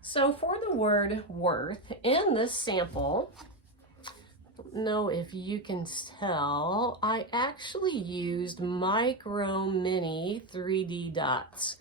So for the word worth in this sample, I don't know if you can tell, I actually used micro mini 3D dots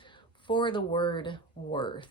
for the word worth.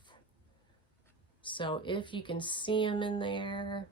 So if you can see them in there,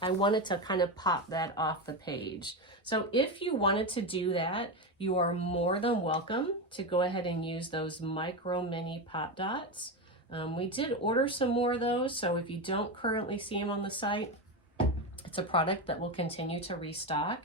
I wanted to kind of pop that off the page. So if you wanted to do that, you are more than welcome to go ahead and use those micro mini pop dots. We did order some more of those, so if you don't currently see them on the site, it's a product that will continue to restock.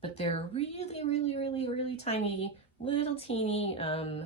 But they're really, really, really, really tiny, little teeny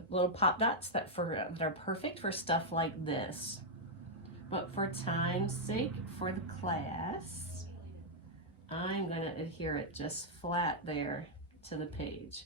little pop dots that are perfect for stuff like this. But for time's sake, for the class, I'm going to adhere it just flat there to the page.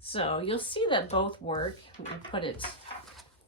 So you'll see that both work. Let me put it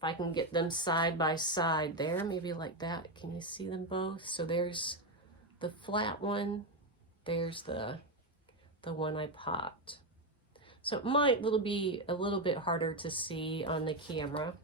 If I can get them side by side there, maybe like that. Can you see them both? So there's the flat one, there's the one I popped. So it might be a little bit harder to see on the camera,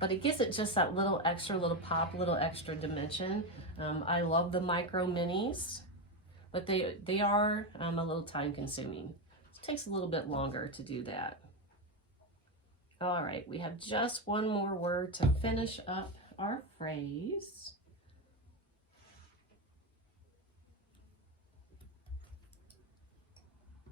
but it gives it just that little extra little pop, little extra dimension. I love the micro minis, but they are a little time consuming. It takes a little bit longer to do that. All right, we have just one more word to finish up our phrase.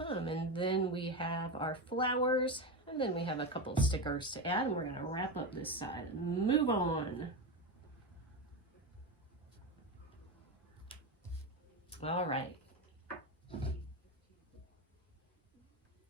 And then we have our flowers, and then we have a couple stickers to add, and we're going to wrap up this side and move on. All right.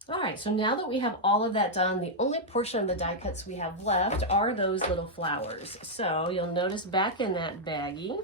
All right, so now that we have all of that done, the only portion of the die cuts we have left are those little flowers. So you'll notice back in that baggie,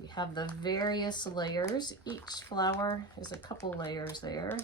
we have the various layers. Each flower is a couple layers there.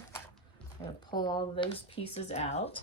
I'm going to pull all of those pieces out.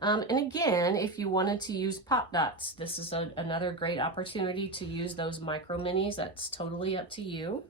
And again, if you wanted to use pop dots, this is another great opportunity to use those micro minis. That's totally up to you.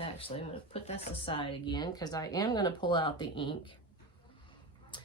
Actually, I'm going to put this aside again because I am going to pull out the ink.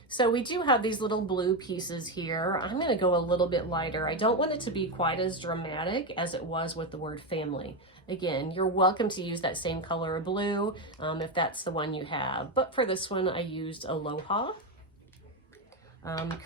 So we do have these little blue pieces here. I'm going to go a little bit lighter. I don't want it to be quite as dramatic as it was with the word family. Again, you're welcome to use that same color of blue if that's the one you have. But for this one, I used Aloha.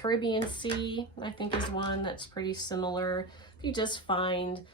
Caribbean Sea, I think, is one that's pretty similar. If you just find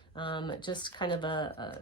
just kind of a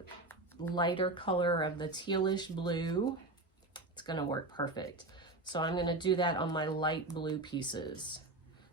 lighter color of the tealish blue, it's going to work perfect. So I'm going to do that on my light blue pieces.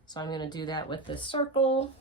So I'm going to do that with this circle,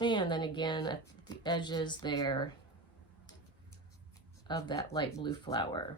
and then again at the edges there of that light blue flower.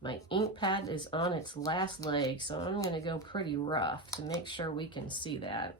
My ink pad is on its last leg, so I'm going to go pretty rough to make sure we can see that.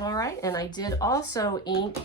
All right, and I did also ink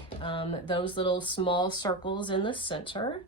those little small circles in the center.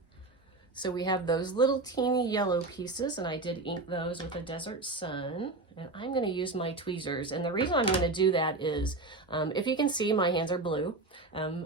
So we have those little teeny yellow pieces, and I did ink those with a desert sun. And I'm going to use my tweezers. And the reason I'm going to do that is, if you can see, my hands are blue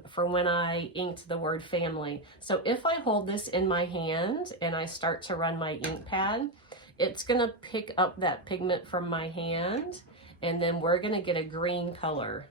for when I inked the word family. So if I hold this in my hand and I start to run my ink pad, it's going to pick up that pigment from my hand, and then we're going to get a green color.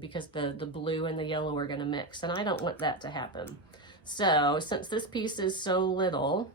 Because the blue and the yellow are going to mix, and I don't want that to happen. So since this piece is so little,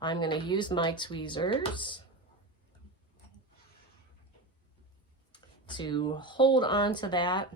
I'm going to use my tweezers to hold on to that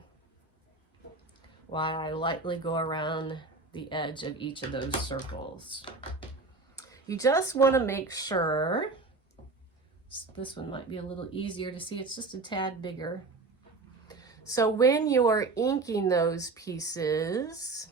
while I lightly go around the edge of each of those circles. You just want to make sure, this one might be a little easier to see, it's just a tad bigger. So when you are inking those pieces,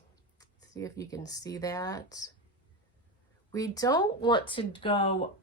see if you can see that, we don't want to go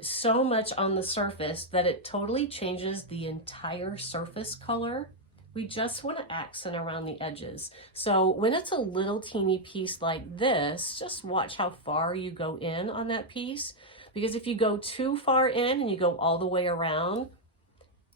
so much on the surface that it totally changes the entire surface color. We just want to accent around the edges. So when it's a little teeny piece like this, just watch how far you go in on that piece, because if you go too far in and you go all the way around,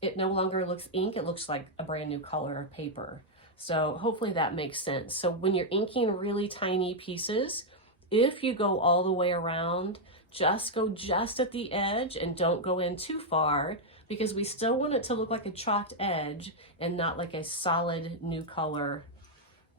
it no longer looks ink, it looks like a brand new color of paper. So hopefully that makes sense. So when you're inking really tiny pieces, if you go all the way around, just go just at the edge and don't go in too far, because we still want it to look like a chalked edge and not like a solid new color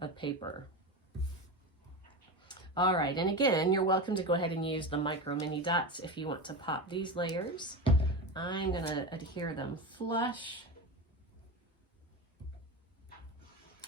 of paper. All right, and again, you're welcome to go ahead and use the micro mini dots if you want to pop these layers. I'm going to adhere them flush.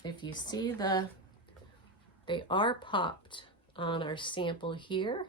If you see they are popped on our sample here.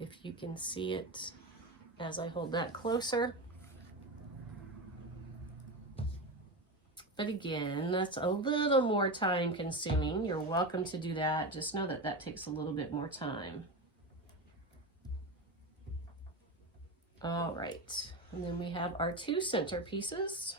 If you can see it as I hold that closer. But again, that's a little more time consuming. You're welcome to do that. Just know that that takes a little bit more time. All right, and then we have our two center pieces.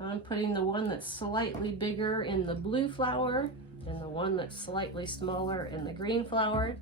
I'm putting the one that's slightly bigger in the blue flower And the one that's slightly smaller in the green flower,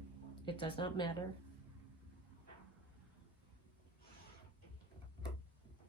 it does not matter.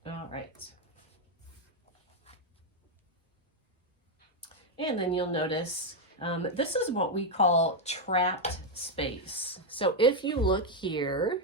All right. And then you'll notice this is what we call trapped space. So if you look here,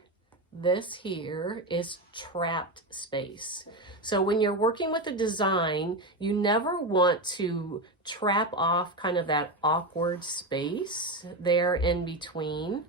this here is trapped space. So when you're working with a design, you never want to trap off kind of that awkward space there in between.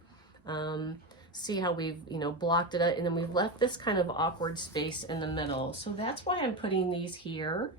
See how we've, blocked it out, and then we've left this kind of awkward space in the middle. So that's why I'm putting these here.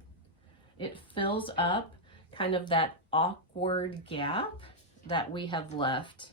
It fills up kind of that awkward gap that we have left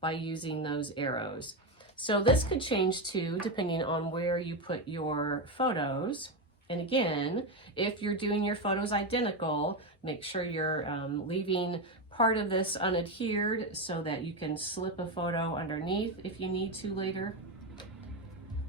by using those arrows. So this could change too, depending on where you put your photos. And again, if you're doing your photos identical, make sure you're leaving part of this unadhered so that you can slip a photo underneath if you need to later.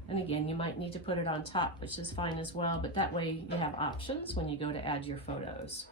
And again, you might need to put it on top, which is fine as well, but that way you have options when you go to add your photos.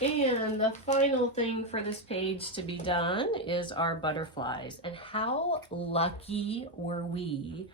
And the final thing for this page to be done is our butterflies. And how lucky were we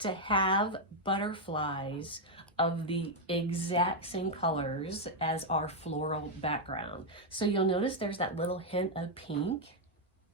to have butterflies of the exact same colors as our floral background. So you'll notice there's that little hint of pink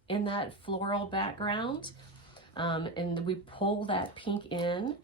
in that floral background. And we pull that pink in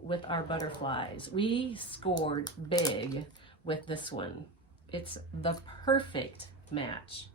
with our butterflies. We scored big with this one. It's the perfect match.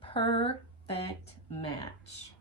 Perfect match.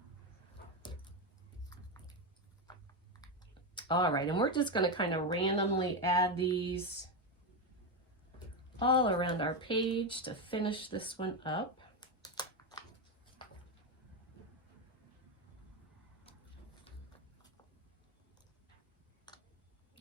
All right, and we're just going to kind of randomly add these all around our page to finish this one up.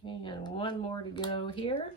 And one more to go here.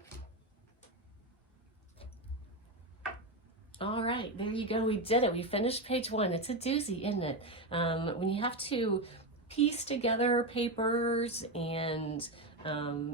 All right, there you go. We did it. We finished page one. It's a doozy, isn't it? When you have to piece together papers and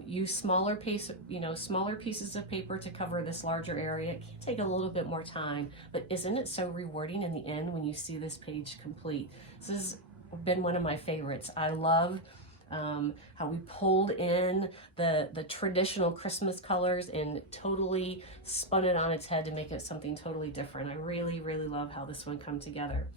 use smaller pieces of paper to cover this larger area, it can take a little bit more time, but isn't it so rewarding in the end when you see this page complete? This has been one of my favorites. I love how we pulled in the traditional Christmas colors and totally spun it on its head to make it something totally different. I really, really love how this one come together.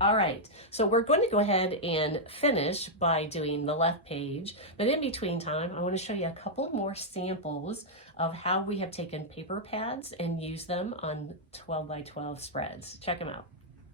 All right, so we're going to go ahead and finish by doing the left page, but in between time, I want to show you a couple more samples of how we have taken paper pads and used them on 12 by 12 spreads. Check them out.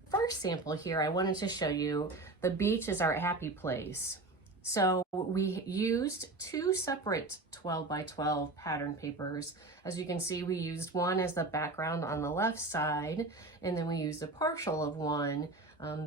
First sample here, I wanted to show you the beach is our happy place. So we used two separate 12 by 12 pattern papers. As you can see, we used one as the background on the left side, and then we used a partial of one,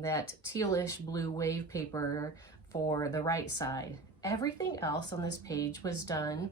that tealish blue wave paper for the right side. Everything else on this page was done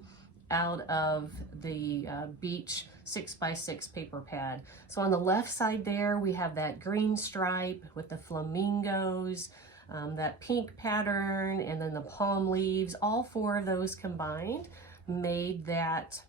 out of the beach 6x6 paper pad. So on the left side there, we have that green stripe with the flamingos, that pink pattern, and then the palm leaves. All four of those combined made that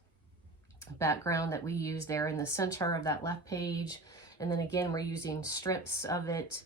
background that we use there in the center of that left page. And then again, we're using strips of it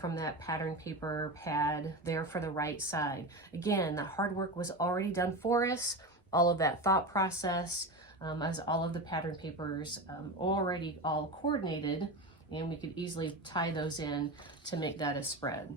from that pattern paper pad there for the right side. Again, that hard work was already done for us. All of that thought process, as all of the pattern papers already all coordinated, and we could easily tie those in to make that a spread.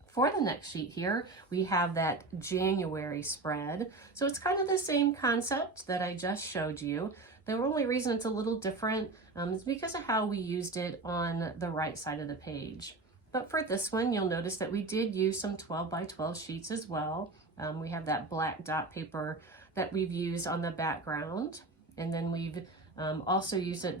For the next sheet here, we have that January spread. So it's kind of the same concept that I just showed you. The only reason it's a little different is because of how we used it on the right side of the page. But for this one, you'll notice that we did use some 12 by 12 sheets as well. We have that black dot paper that we've used on the background. And then we've also used it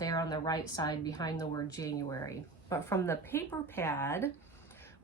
there on the right side behind the word January. But from the paper pad,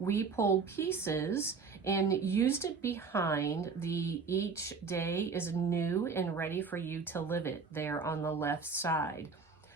we pulled pieces and used it behind the "each day is new and ready for you to live it" there on the left side.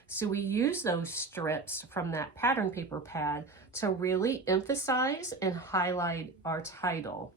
So we use those strips from that pattern paper pad to really emphasize and highlight our title.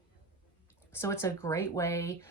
So it's a great way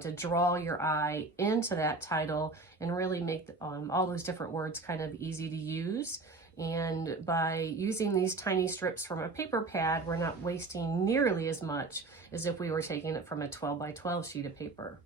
to draw your eye into that title and really make all those different words kind of easy to use. And by using these tiny strips from a paper pad, we're not wasting nearly as much as if we were taking it from a 12 by 12 sheet of paper.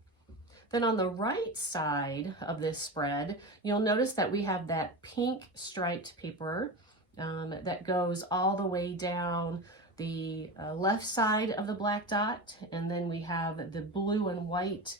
Then on the right side of this spread, you'll notice that we have that pink striped paper that goes all the way down the left side of the black dot, and then we have the blue and white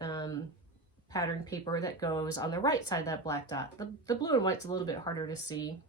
pattern paper that goes on the right side of that black dot. The blue and white's a little bit harder to see,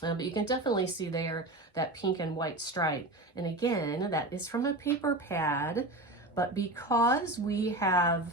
but you can definitely see there that pink and white stripe. And again, that is from a paper pad, but because we have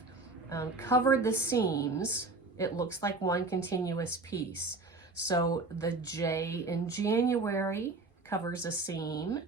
covered the seams, it looks like one continuous piece. So the J in January covers a seam,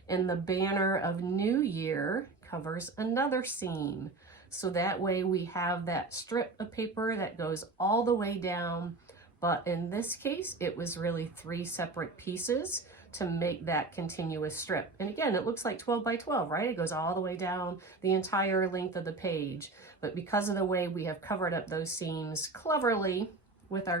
and the banner of New Year covers another seam. So that way we have that strip of paper that goes all the way down, but in this case, it was really 3 separate pieces to make that continuous strip. And again, it looks like 12 by 12, right? It goes all the way down the entire length of the page. But because of the way we have covered up those seams cleverly with our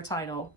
title,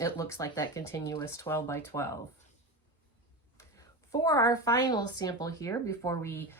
it looks like that continuous 12 by 12. For our final sample here, before we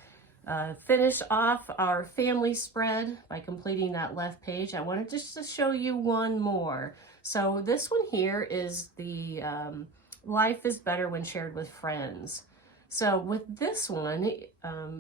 finish off our family spread by completing that left page, I wanted just to show you one more. So this one here is the Life is Better When Shared with Friends. So with this one,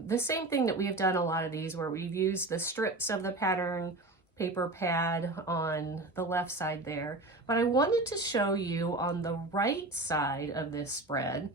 the same thing that we have done a lot of these, where we've used the strips of the pattern paper pad on the left side there, but I wanted to show you on the right side of this spread,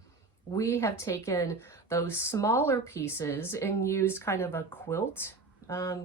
we have taken those smaller pieces and used kind of a quilt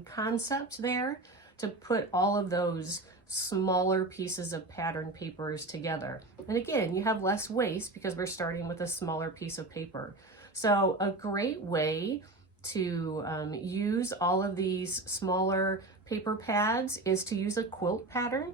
concept there to put all of those smaller pieces of pattern papers together. And again, you have less waste because we're starting with a smaller piece of paper. So a great way to use all of these smaller paper pads is to use a quilt pattern,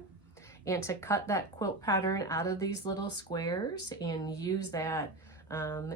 and to cut that quilt pattern out of these little squares and use that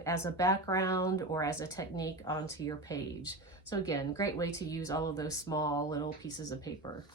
as a background or as a technique onto your page. So again, great way to use all of those small little pieces of paper.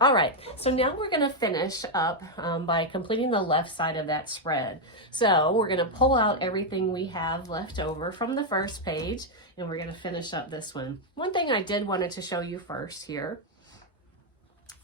All right, so now we're going to finish up by completing the left side of that spread. So we're going to pull out everything we have left over from the first page, and we're going to finish up this one. One thing I did wanted to show you first here.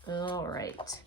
All right,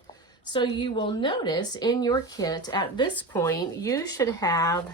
so you will notice in your kit at this point, you should have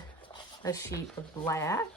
a sheet of black,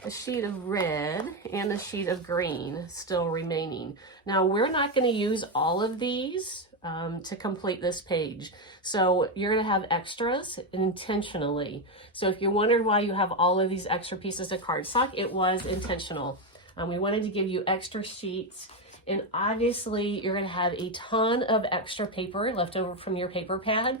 a sheet of red, and a sheet of green still remaining. Now, we're not going to use all of these to complete this page. So you're going to have extras intentionally. So if you're wondering why you have all of these extra pieces of cardstock, it was intentional. We wanted to give you extra sheets, and obviously you're going to have a ton of extra paper left over from your paper pad,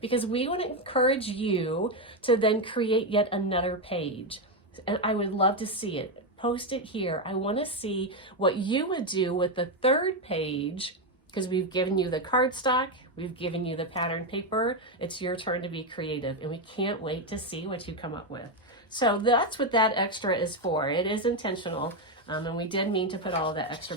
because we want to encourage you to then create yet another page. And I would love to see it. Post it here. I want to see what you would do with the third page, because we've given you the cardstock, we've given you the pattern paper. It's your turn to be creative, and we can't wait to see what you come up with. So that's what that extra is for. It is intentional, and we did mean to put all of that extra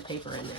paper in there.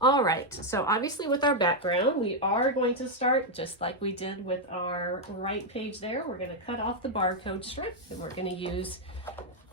All right, so obviously with our background, we are going to start just like we did with our right page there. We're going to cut off the barcode strip, and we're going to use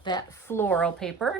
that floral paper.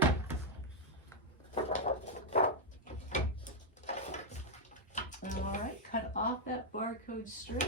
All right, cut off that barcode strip.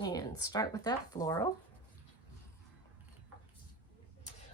And start with that floral.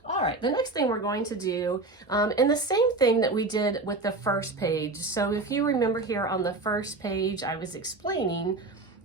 All right, the next thing we're going to do, and the same thing that we did with the first page. So if you remember here on the first page, I was explaining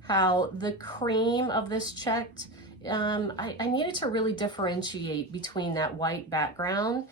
how the cream of this checked, I needed to really differentiate between that white background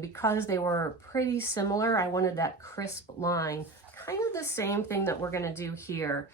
because they were pretty similar. I wanted that crisp line, kind of the same thing that we're gonna do here.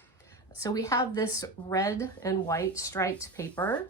So we have this red and white striped paper.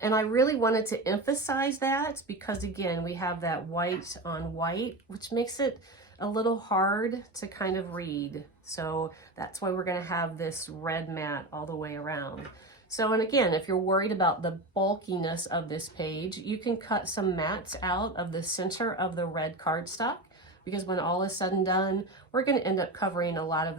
And I really wanted to emphasize that because, again, we have that white on white, which makes it a little hard to kind of read. So that's why we're going to have this red mat all the way around. So, and again, if you're worried about the bulkiness of this page, you can cut some mats out of the center of the red cardstock, because when all is said and done, we're going to end up covering a lot of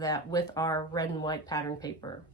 that with our red and white pattern paper.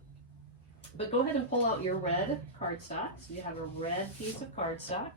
But go ahead and pull out your red cardstock. So you have a red piece of cardstock.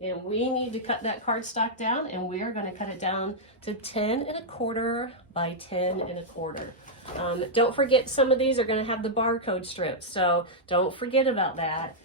And we need to cut that cardstock down, and we are going to cut it down to 10 1/4 by 10 1/4. Don't forget, some of these are going to have the barcode strips, so don't forget about that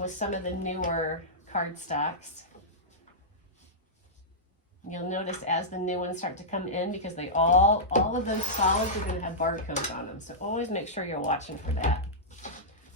with some of the newer cardstocks. You'll notice as the new ones start to come in, because they all of those solids are going to have barcodes on them, so always make sure you're watching for that.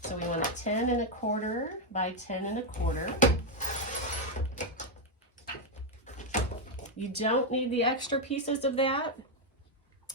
So we want it 10 1/4 by 10 1/4. You don't need the extra pieces of that.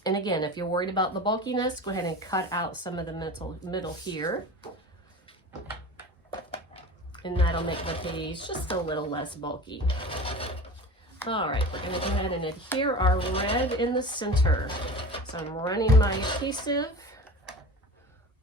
And again, if you're worried about the bulkiness, go ahead and cut out some of the middle here. And that'll make the page just a little less bulky. All right, we're gonna go ahead and adhere our red in the center. So I'm running my adhesive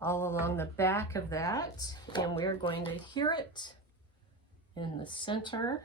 all along the back of that, and we're going to adhere it in the center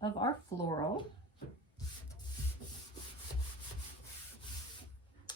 of our floral.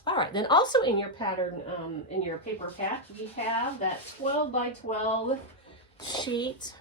All right, then also in your pattern, in your paper pack, we have that 12 by 12 sheet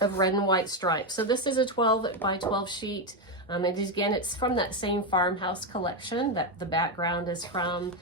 of red and white stripes. So this is a 12 by 12 sheet. And again, it's from that same farmhouse collection that the background is from.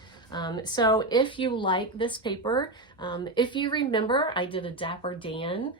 So if you like this paper, if you remember, I did a Dapper Dan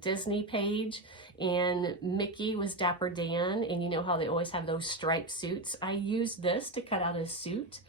Disney page, and Mickey was Dapper Dan, and you know how they always have those striped suits. I used this to cut out a suit.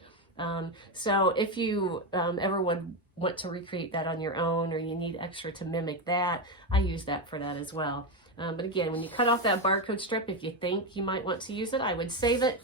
So if you ever would want to recreate that on your own, or you need extra to mimic that, I use that for that as well. But again, when you cut off that barcode strip, if you think you might want to use it, I would save it,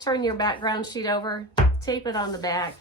turn your background sheet over, tape it on the back.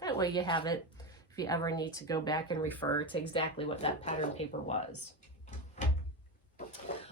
That way you have it if you ever need to go back and refer to exactly what that pattern paper was.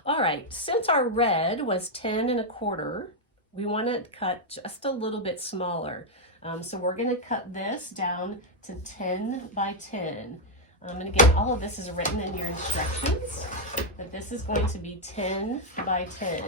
All right, since our red was 10 1/4, we want to cut just a little bit smaller. So we're going to cut this down to 10 by 10. And again, all of this is written in your instructions, but this is going to be 10 by 10.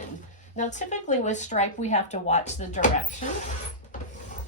Now, typically with stripe, we have to watch the direction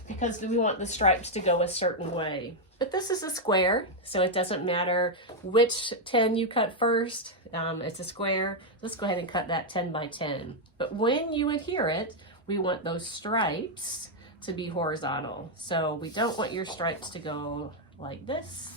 because we want the stripes to go a certain way. But this is a square, so it doesn't matter which 10 you cut first. It's a square. Let's go ahead and cut that 10 by 10. But when you adhere it, we want those stripes to be horizontal. So we don't want your stripes to go like this.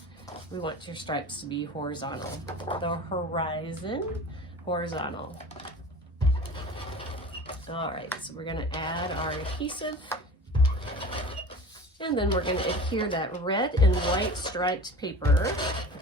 We want your stripes to be horizontal. The horizon, horizontal. All right, so we're gonna add our adhesive, and then we're gonna adhere that red and white striped paper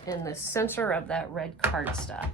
in the center of that red cardstock.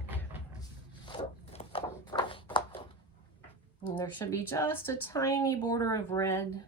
And there should be just a tiny border of red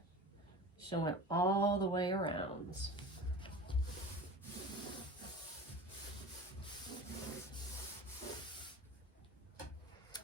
showing all the way around.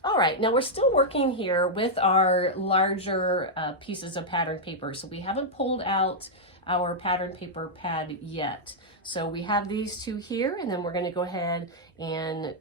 All right, now we're still working here with our larger pieces of pattern paper. So we haven't pulled out our pattern paper pad yet. So we have these two here, and then we're gonna go ahead and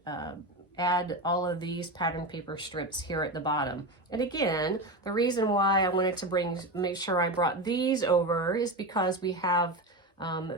add all of these pattern paper strips here at the bottom. And again, the reason why I wanted to make sure I brought these over is because we have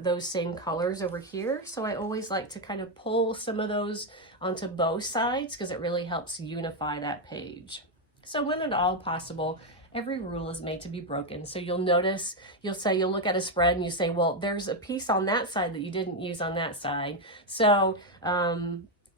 those same colors over here. So I always like to kind of pull some of those onto both sides because it really helps unify that page. So when at all possible, every rule is made to be broken. So you'll notice, you'll look at a spread and you say, well, there's a piece on that side that you didn't use on that side. So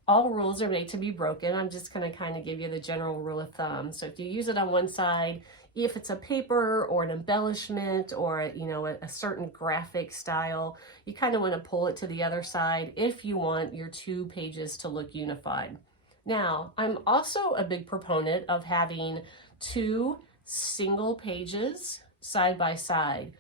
all rules are made to be broken. I'm just going to kind of give you the general rule of thumb. So if you use it on one side, if it's a paper or an embellishment or a certain graphic style, you kind of want to pull it to the other side if you want your two pages to look unified. Now, I'm also a big proponent of having two single pages side by side.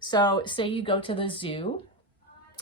So say you go to the zoo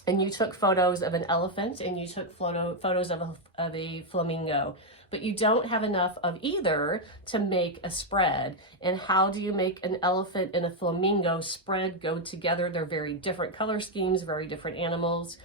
and you took photos of an elephant and you took photos of a flamingo, but you don't have enough of either to make a spread. And how do you make an elephant and a flamingo spread go together? They're very different color schemes, very different animals.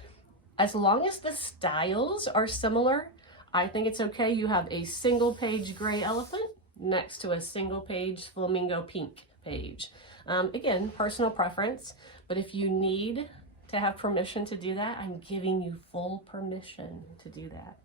As long as the styles are similar, I think it's okay. You have a single page gray elephant next to a single page flamingo pink page. Again, personal preference, but if you need to have permission to do that, I'm giving you full permission to do that.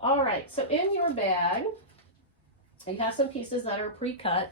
All right, so in your bag, you have some pieces that are pre-cut.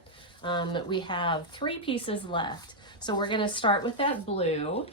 We have 3 pieces left. So we're gonna start with that blue.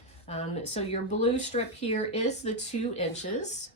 So your blue strip here is the 2 inches.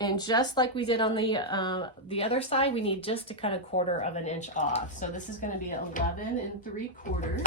And just like we did on the other side, we need just to cut 1/4 of an inch off. So this is gonna be 11 3/4.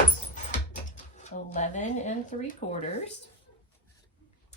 11 3/4.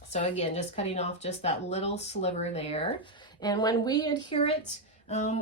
So again, just cutting off just that little sliver there. And when we adhere it,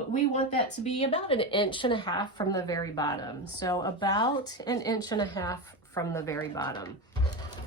we want that to be about 1.5 inches from the very bottom. So about 1.5 inches from the very bottom.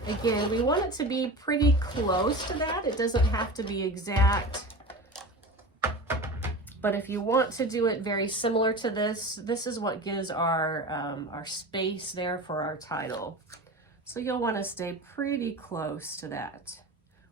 Again, we want it to be pretty close to that. It doesn't have to be exact. But if you want to do it very similar to this, this is what gives our space there for our title. So you'll want to stay pretty close to that.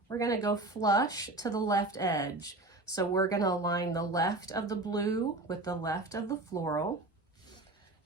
We're going to go flush to the left edge. So we're going to align the left of the blue with the left of the floral.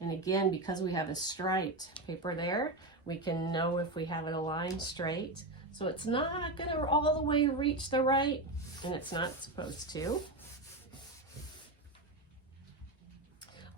And again, because we have a striped paper there, we can know if we have it aligned straight. So it's not going to all the way reach the right, and it's not supposed to.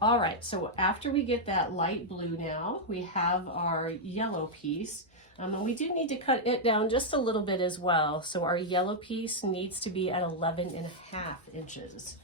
All right, so after we get that light blue now, we have our yellow piece. And we do need to cut it down just a little bit as well. So our yellow piece needs to be at 11.5 inches.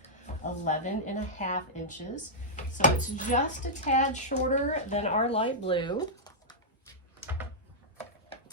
11.5 inches. So it's just a tad shorter than our light blue.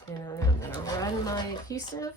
And I'm gonna run my adhesive.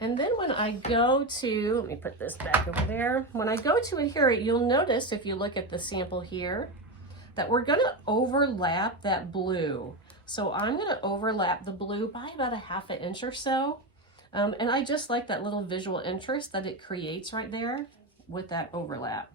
And then when I go to, let me put this back over there. When I go to adhere it, you'll notice if you look at the sample here, that we're gonna overlap that blue. So I'm gonna overlap the blue by about 1/2 inch or so. And I just like that little visual interest that it creates right there with that overlap.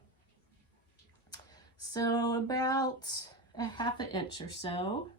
So about 1/2 inch or so.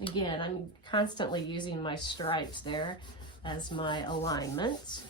Again, I'm constantly using my stripes there as my alignment.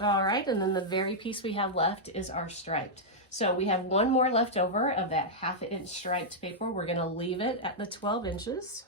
All right, and then the very piece we have left is our striped. So we have one more left over of that 1/2 inch striped paper. We're gonna leave it at the 12 inches.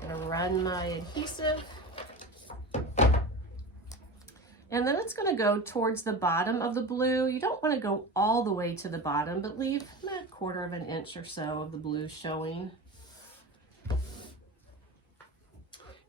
Gonna run my adhesive. And then it's gonna go towards the bottom of the blue. You don't wanna go all the way to the bottom, but leave 1/4 inch or so of the blue showing.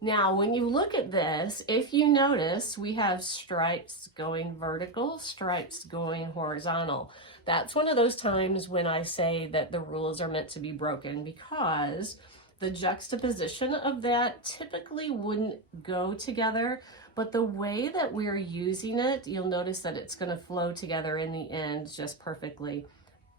Now, when you look at this, if you notice, we have stripes going vertical, stripes going horizontal. That's one of those times when I say that the rules are meant to be broken, because the juxtaposition of that typically wouldn't go together, but the way that we're using it, you'll notice that it's going to flow together in the end just perfectly.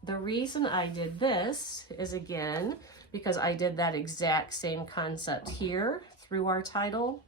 The reason I did this is, again, because I did that exact same concept here through our title.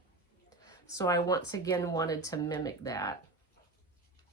So I once again wanted to mimic that.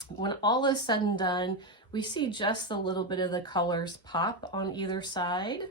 When all is said and done, we see just a little bit of the colors pop on either side.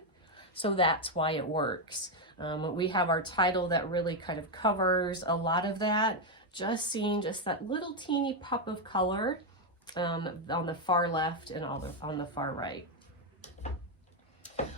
So that's why it works. We have our title that really kind of covers a lot of that. Just seeing just that little teeny pop of color on the far left and on the far right.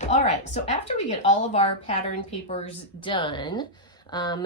All right, so after we get all of our pattern papers done,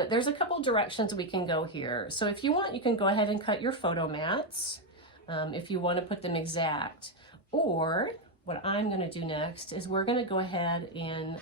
there's a couple directions we can go here. So if you want, you can go ahead and cut your photo mats if you want to put them exact. Or what I'm going to do next is we're going to go ahead and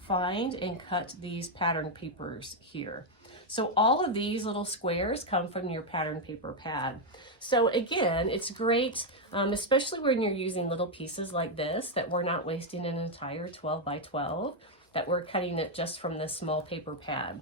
find and cut these pattern papers here. So all of these little squares come from your pattern paper pad. So again, it's great, especially when you're using little pieces like this, that we're not wasting an entire 12 by 12, that we're cutting it just from this small paper pad.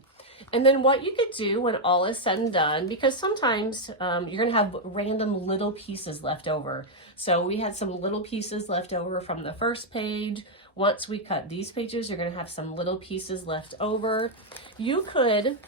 And then what you could do when all is said and done, because sometimes you're gonna have random little pieces left over. So we had some little pieces left over from the first page. Once we cut these pages, you're gonna have some little pieces left over. You could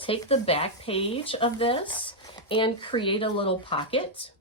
take the back page of this and create a little pocket.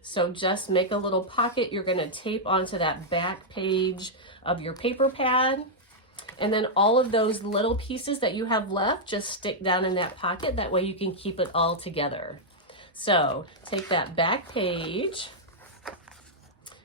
So just make a little pocket you're gonna tape onto that back page of your paper pad. And then all of those little pieces that you have left, just stick down in that pocket. That way you can keep it all together. So take that back page,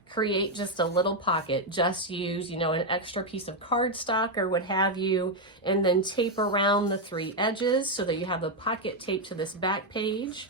create just a little pocket, just use, you know, an extra piece of cardstock or what have you, and then tape around the 3 edges so that you have the pocket taped to this back page.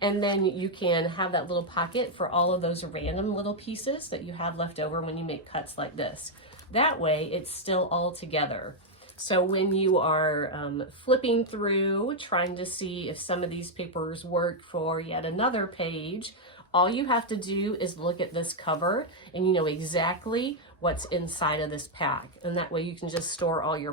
And then you can have that little pocket for all of those random little pieces that you have left over when you make cuts like this. That way it's still all together. So when you are flipping through, trying to see if some of these papers work for yet another page, all you have to do is look at this cover and you know exactly what's inside of this pack. And that way you can just store all your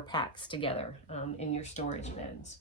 packs together in your storage bins.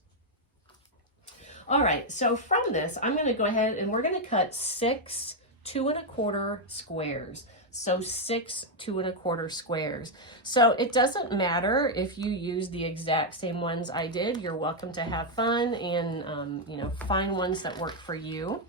All right, so from this, I'm gonna go ahead and we're gonna cut 6 2 1/4 squares. So 6 2 1/4 squares. So it doesn't matter if you use the exact same ones I did. You're welcome to have fun and you know, find ones that work for you.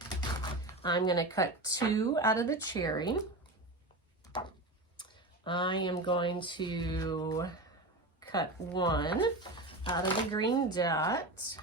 I'm gonna cut 2 out of the cherry. I am going to cut 1 out of the green dot.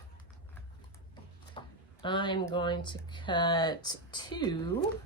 I'm going to cut 2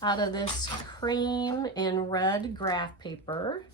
out of this cream and red graph paper.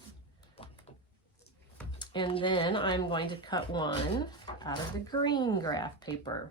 And then I'm going to cut 1 out of the green graph paper.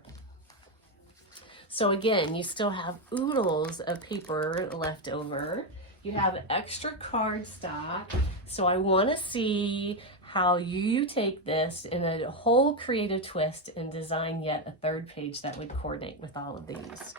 So again, you still have oodles of paper left over. You have extra cardstock. So I want to see how you take this in a whole creative twist and design yet a 3rd page that would coordinate with all of these.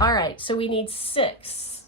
All right, so we need 6.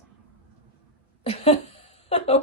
We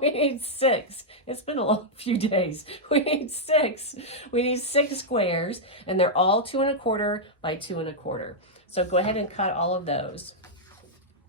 need 6. It's been a few days. We need 6. We need 6 squares, and they're all 2 1/4 by 2 1/4. So go ahead and cut all of those.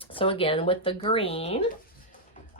So again, with the green,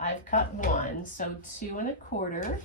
I've cut 1, so 2 1/4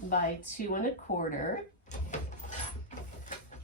by 2 1/4.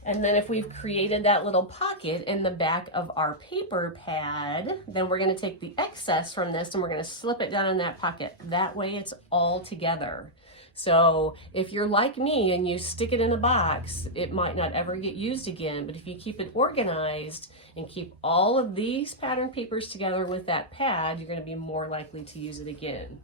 And then if we've created that little pocket in the back of our paper pad, then we're going to take the excess from this and we're going to slip it down in that pocket. That way it's all together. So if you're like me and you stick it in a box, it might not ever get used again. But if you keep it organized and keep all of these pattern papers together with that pad, you're going to be more likely to use it again.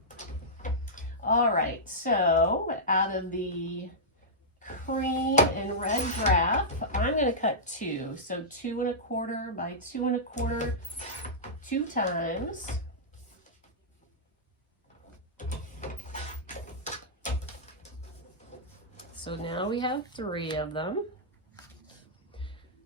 All right, so out of the cream and red graph, I'm going to cut 2. So 2 1/4 by 2 1/4 2 times. So now we have 3 of them.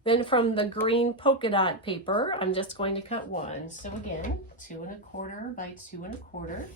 Then from the green polka dot paper, I'm just going to cut 1. So again, 2 1/4 by 2 1/4.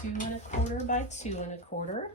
2 1/4 by 2 1/4.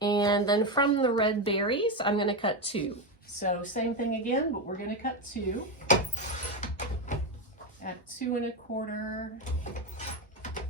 And then from the red berries, I'm going to cut 2. So same thing again, but we're going to cut 2 at 2 1/4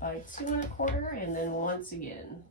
by 2 1/4, and then once again.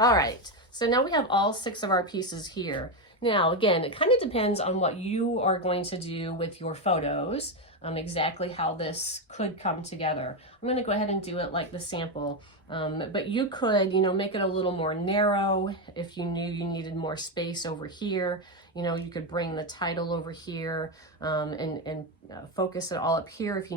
All right, so now we have all 6 of our pieces here. Now, again, it kind of depends on what you are going to do with your photos, exactly how this could come together. I'm going to go ahead and do it like the sample, but you could, you know, make it a little more narrow if you knew you needed more space over here. You know, you could bring the title over here and focus it all up here if you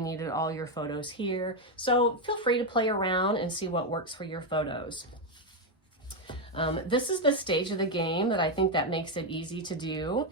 needed all your photos here. So feel free to play around and see what works for your photos. This is the stage of the game that I think that makes it easy to do.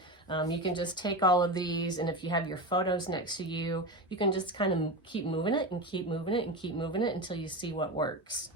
You can just take all of these, and if you have your photos next to you, you can just kind of keep moving it and keep moving it and keep moving it until you see what works.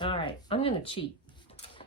All right, I'm going to cheat.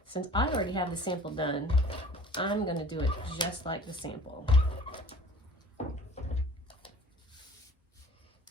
Since I already have the sample done, I'm going to do it just like the sample.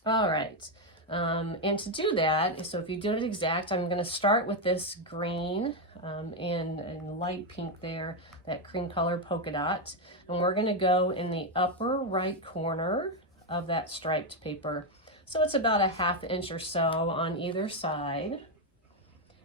All right. And to do that, so if you do it exact, I'm going to start with this green and light pink there, that cream color polka dot. And we're going to go in the upper right corner of that striped paper. So it's about a ½ inch or so on either side.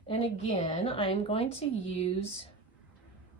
And again, I'm going to use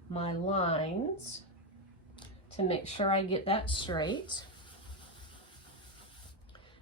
my lines to make sure I get that straight.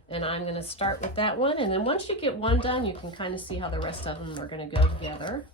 And I'm going to start with that one, and then once you get one done, you can kind of see how the rest of them are going to go together.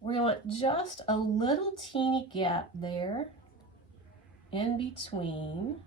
We're going to want just a little teeny gap there in between,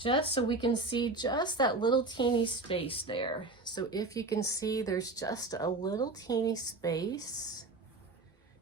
just so we can see just that little teeny space there. So if you can see, there's just a little teeny space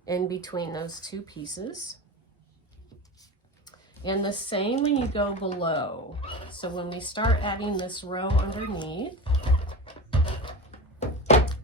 in between those two pieces. And the same when you go below. So when we start adding this row underneath,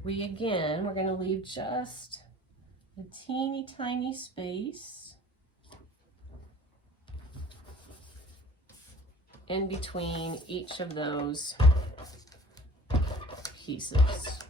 we're going to leave just a teeny tiny space in between each of those pieces.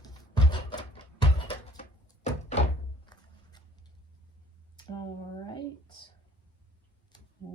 All right.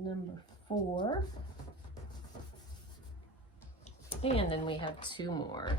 Number 4, and then we have 2 more.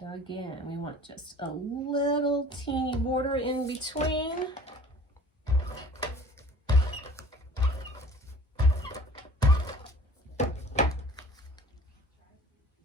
Again, we want just a little teeny border in between.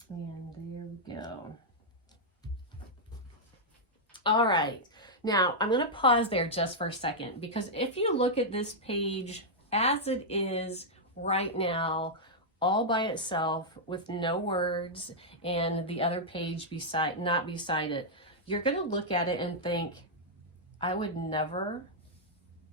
And there we go. All right, now I'm going to pause there just for a second, because if you look at this page as it is right now, all by itself with no words and the other page not beside it, you're going to look at it and think, I would never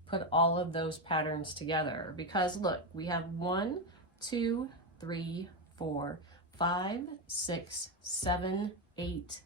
put all of those patterns together, because look, we have 1, 2, 3, 4, 5, 6, 7, 8,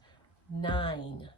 9.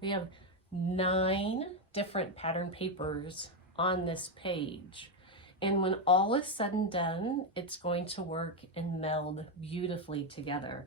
We have 9 different pattern papers on this page. And when all is said and done, it's going to work and meld beautifully together.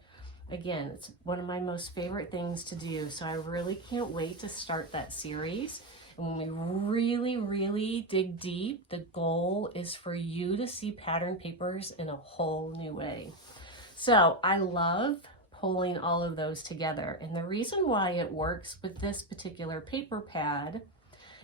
Again, it's one of my most favorite things to do, so I really can't wait to start that series. And when we really, really dig deep, the goal is for you to see pattern papers in a whole new way. So I love pulling all of those together. And the reason why it works with this particular paper pad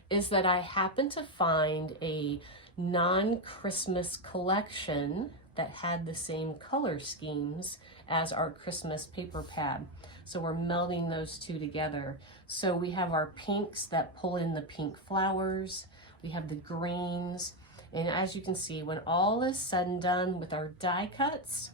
is that I happen to find a non-Christmas collection that had the same color schemes as our Christmas paper pad. So we're melding those two together. So we have our pinks that pull in the pink flowers, we have the greens, and as you can see, when all is said and done with our die cuts,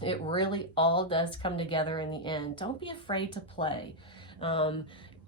it really all does come together in the end. Don't be afraid to play.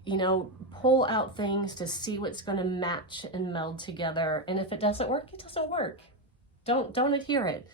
You know, pull out things to see what's going to match and meld together. And if it doesn't work, it doesn't work. Don't adhere it.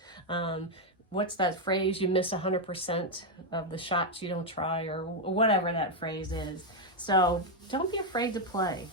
What's that phrase? You miss 100% of the shots you don't try, or whatever that phrase is. So don't be afraid to play.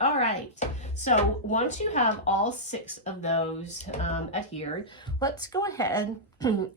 All right. So once you have all 6 of those adhered, let's go ahead.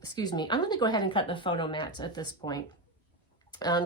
Excuse me. I'm going to go ahead and cut the photo mats at this point.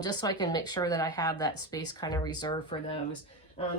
Just so I can make sure that I have that space kind of reserved for those.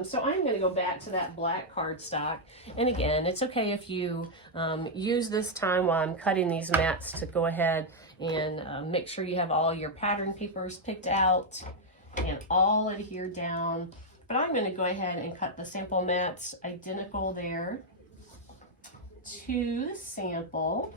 So I'm going to go back to that black cardstock. And again, it's okay if you use this time while I'm cutting these mats to go ahead and make sure you have all your pattern papers picked out and all adhered down. But I'm going to go ahead and cut the sample mats identical there to the sample.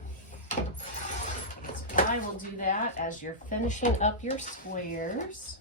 So I will do that as you're finishing up your squares.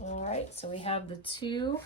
All right, so we have the 2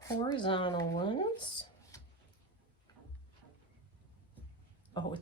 horizontal ones. Oh,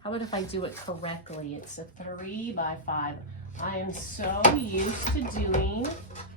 how about if I do it correctly? It's a 3 by 5. I am so used to doing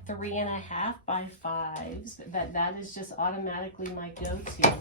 3.5 by 5s that is just automatically my go-to.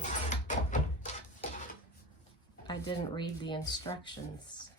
I didn't read the instructions.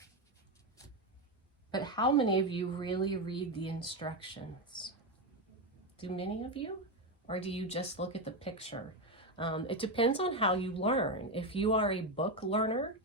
But how many of you really read the instructions? Do many of you? Or do you just look at the picture? It depends on how you learn. If you are a book learner,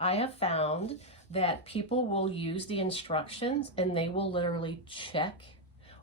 I have found that people will use the instructions and they will literally check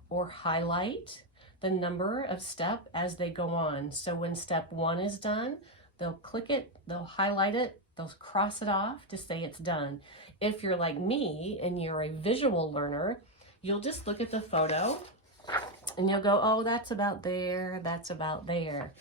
or highlight the number of step as they go on. So when step 1 is done, they'll click it, they'll highlight it, they'll cross it off to say it's done. If you're like me and you're a visual learner, you'll just look at the photo and you'll go, oh, that's about there, that's about there.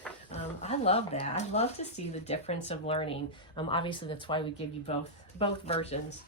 I love that. I love to see the difference of learning. Obviously, that's why we give you both versions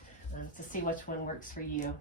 to see which one works for you.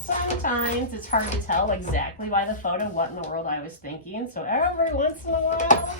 Sometimes it's hard to tell exactly by the photo what in the world I was thinking. So every once in a while,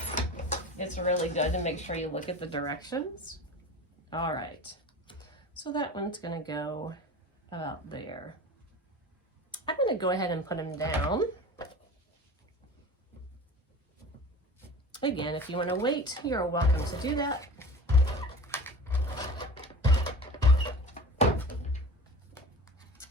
it's really good to make sure you look at the directions. All right. So that one's going to go about there. I'm going to go ahead and put them down. Again, if you want to wait, you're welcome to do that.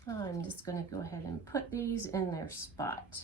I'm just going to go ahead and put these in their spot.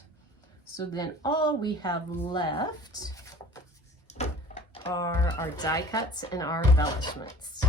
So then all we have left are our die cuts and our embellishments.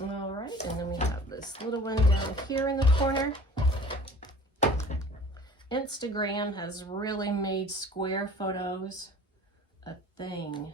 All right, and then we have this little one down here in the corner. Instagram has really made square photos a thing.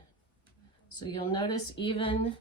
So you'll notice even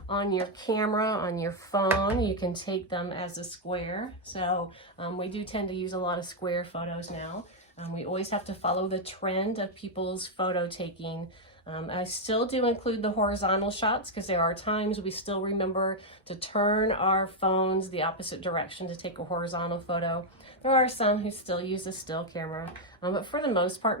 on your camera, on your phone, you can take them as a square. So we do tend to use a lot of square photos now. We always have to follow the trend of people's photo taking. I still do include the horizontal shots because there are times we still remember to turn our phones the opposite direction to take a horizontal photo. There are some who still use a still camera, but for the most part,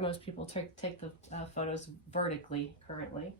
most people take the photos vertically currently.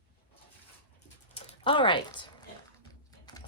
All right,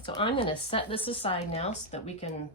so I'm going to set this aside now so that we can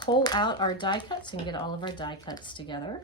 pull out our die cuts and get all of our die cuts together.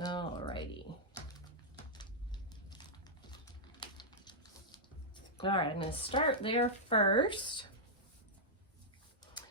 Alrighty. All right, I'm going to start there first.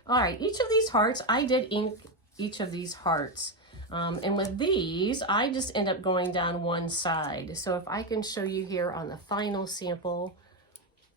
All right, each of these hearts, I did ink each of these hearts. And with these, I just end up going down one side. So if I can show you here on the final sample,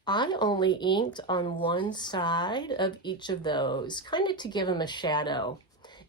I only inked on one side of each of those, kind of to give them a shadow.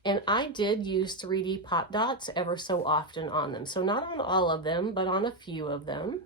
And I did use 3D pop dots ever so often on them. So not on all of them, but on a few of them,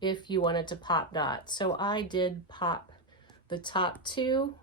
if you wanted to pop dots. So I did pop the top two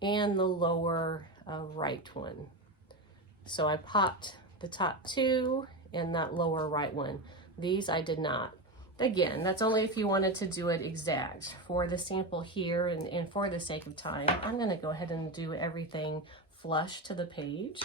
and the lower right one. So I popped the top two and that lower right one. These I did not. Again, that's only if you wanted to do it exact. For the sample here and for the sake of time, I'm going to go ahead and do everything flush to the page.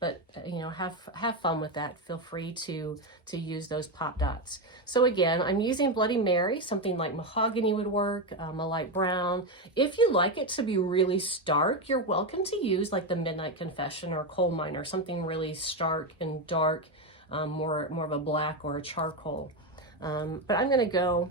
But you know, have fun with that. Feel free to use those pop dots. So again, I'm using Bloody Mary. Something like mahogany would work, a light brown. If you like it to be really stark, you're welcome to use like the Midnight Confession or Coal Miner, something really stark and dark, more of a black or a charcoal. But I'm going to go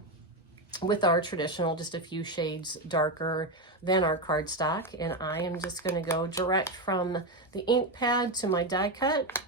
with our traditional, just a few shades darker than our cardstock, and I am just going to go direct from the ink pad to my die cut,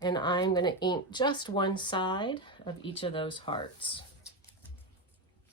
and I'm going to ink just one side of each of those hearts.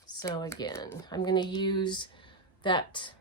So again, I'm going to use that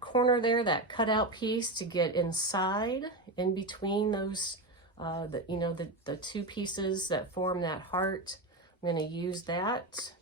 corner there, that cutout piece, to get inside, in between those, the two pieces that form that heart. I'm going to use that.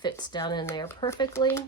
Fits down in there perfectly.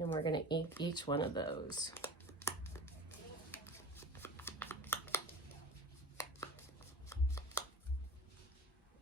And we're going to ink each one of those.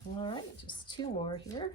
All right, just two more here.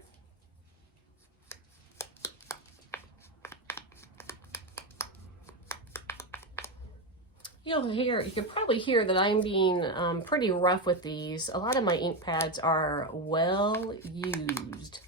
You could probably hear that I'm being pretty rough with these. A lot of my ink pads are well used,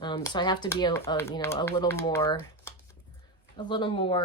so I have to be a little more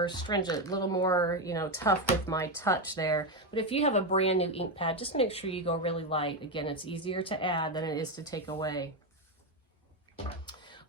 stringent, a little more tough with my touch there. But if you have a brand new ink pad, just make sure you go really light. Again, it's easier to add than it is to take away.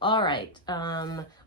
All right.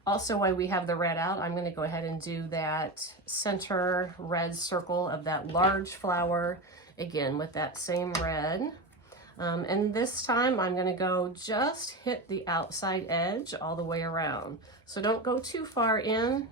Also, while we have the red out, I'm going to go ahead and do that center red circle of that large flower, again, with that same red. And this time I'm gonna go just hit the outside edge all the way around. So don't go too far in.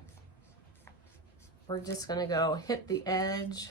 We're just gonna go hit the edge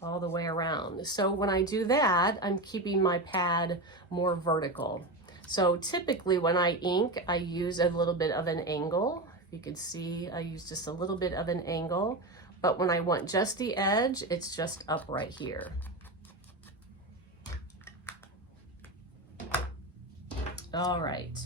all the way around. So when I do that, I'm keeping my pad more vertical. So typically when I ink, I use a little bit of an angle. If you could see, I use just a little bit of an angle. But when I want just the edge, it's just up right here. All right.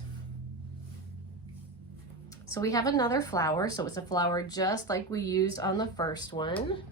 So we have another flower. So it's a flower just like we used on the first one.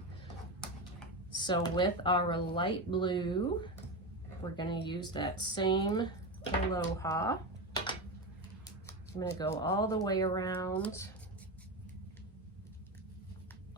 So with our light blue, we're going to use that same Aloha. I'm going to go all the way around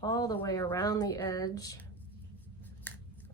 the edge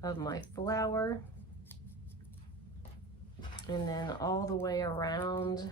of my flower, and then all the way around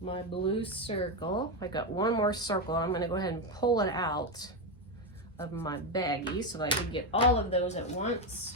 my blue circle. I got one more circle. I'm going to go ahead and pull it out of my baggie so that I can get all of those at once.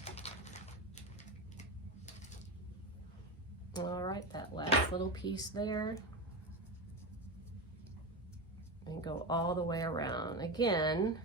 All right, that last little piece there. And go all the way around. Again,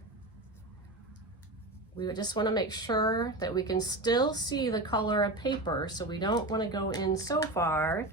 we just want to make sure that we can still see the color of paper, so we don't want to go in so far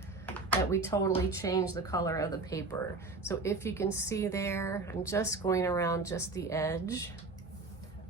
that we totally change the color of the paper. So if you can see there, I'm just going around just the edge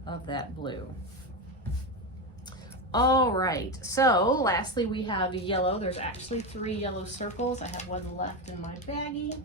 of that blue. All right, so lastly we have yellow. There's actually 3 yellow circles. I have one left in my baggie.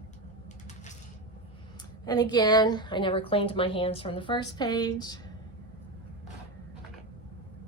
And again, I never cleaned my hands from the first page.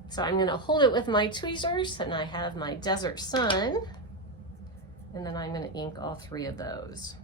So I'm gonna hold it with my tweezers, and I have my desert sun, and then I'm gonna ink all 3 of those.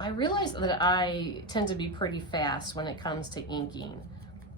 I realize that I tend to be pretty fast when it comes to inking.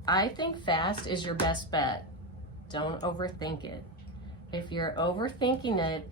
I think fast is your best bet. Don't overthink it. If you're overthinking it,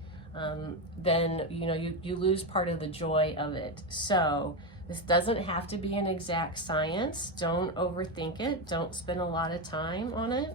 then you lose part of the joy of it. So this doesn't have to be an exact science. Don't overthink it. Don't spend a lot of time on it.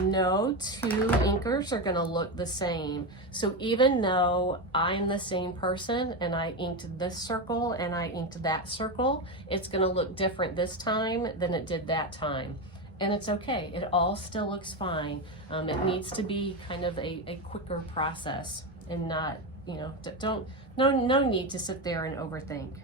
No 2 inkers are gonna look the same. So even though I'm the same person and I inked this circle and I inked that circle, it's gonna look different this time than it did that time. And it's okay, it all still looks fine. It needs to be kind of a quicker process and not, no need to sit there and overthink.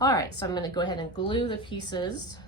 All right, so I'm gonna go ahead and glue the pieces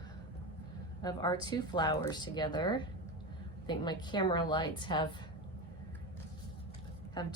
of our 2 flowers together. I think my camera lights have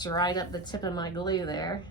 dried up the tip of my glue there.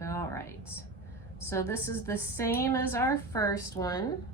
All right, so this is the same as our first one.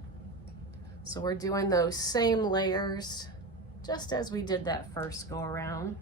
So we're doing those same layers just as we did that first go around.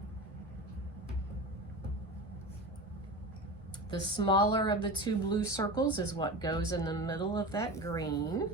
The smaller of the 2 blue circles is what goes in the middle of that green.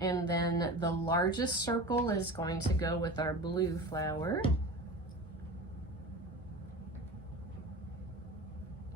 And then the largest circle is going to go with our blue flower.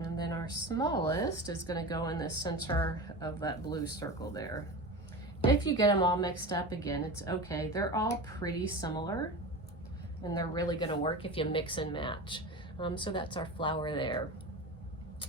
And then our smallest is going to go in the center of that blue circle there. If you get them all mixed up, again, it's okay. They're all pretty similar, and they're really going to work if you mix and match. So that's our flower there.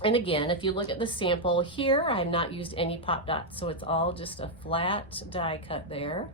And again, if you look at the sample here, I've not used any pop dots, so it's all just a flat die cut there.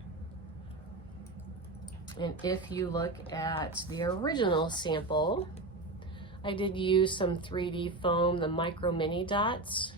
And if you look at the original sample, I did use some 3D foam, the micro mini dots,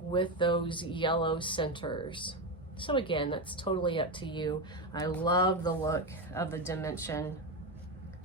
with those yellow centers. So again, that's totally up to you. I love the look of the dimension.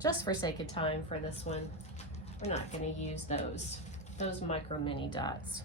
Just for sake of time for this one, we're not going to use those micro mini dots.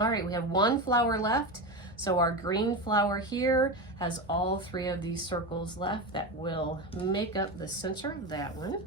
All right, we have 1 flower left. So our green flower here has all 3 of these circles left that will make up the center of that one.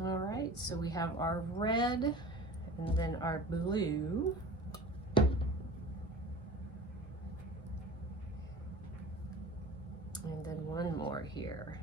All right, so we have our red and then our blue. And then one more here.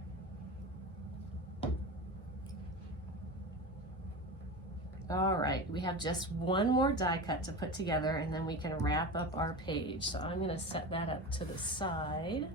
All right, we have just one more die cut to put together and then we can wrap up our page. So I'm gonna set that up to the side.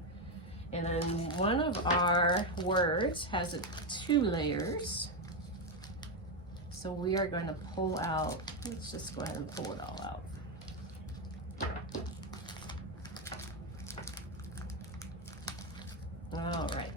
And then one of our words has 2 layers. So we are going to pull out, let's just go ahead and pull it all out. All right.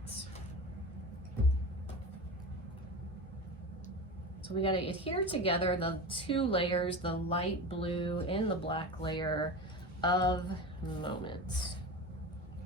So we got to adhere together the 2 layers, the light blue and the black layer of moment.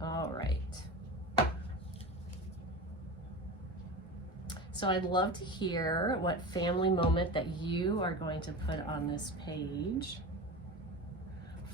All right. So I'd love to hear what family moment that you are going to put on this page.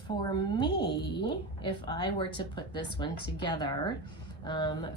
For me, if I were to put this one together,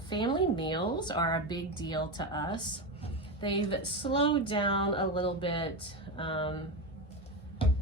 family meals are a big deal to us. They've slowed down a little bit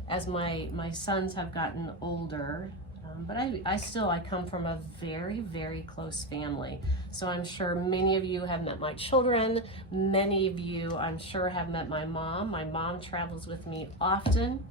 as my sons have gotten older. But I come from a very, very close family. So I'm sure many of you have met my children. Many of you, I'm sure, have met my mom. My mom travels with me often.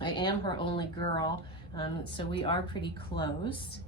I am her only girl, so we are pretty close.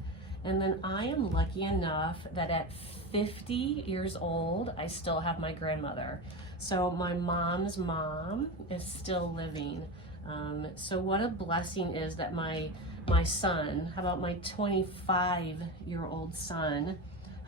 And then I am lucky enough that at 50 years old, I still have my grandmother. So my mom's mom is still living. So what a blessing is that my son, how about my 25-year-old son,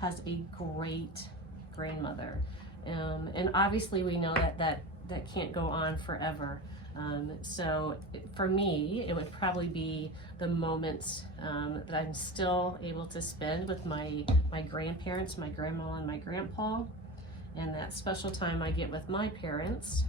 has a great grandmother. And obviously we know that can't go on forever. So for me, it would probably be the moments that I'm still able to spend with my grandparents, my grandma and my grandpa, and that special time I get with my parents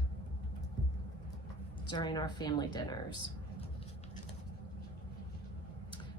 during our family dinners.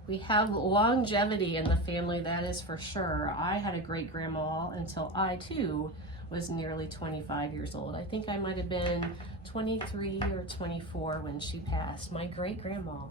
We have longevity in the family, that is for sure. I had a great grandma until I too was nearly 25 years old. I think I might have been 23 or 24 when she passed, my great grandma.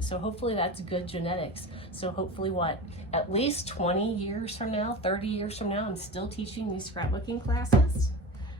So hopefully that's good genetics. So hopefully at least 20 years from now, 30 years from now, I'm still teaching these scrapbooking classes.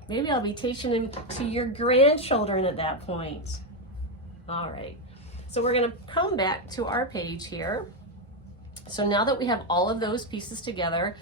Maybe I'll be teaching them to your grandchildren at that point. All right. So we're gonna come back to our page here. So now that we have all of those pieces together,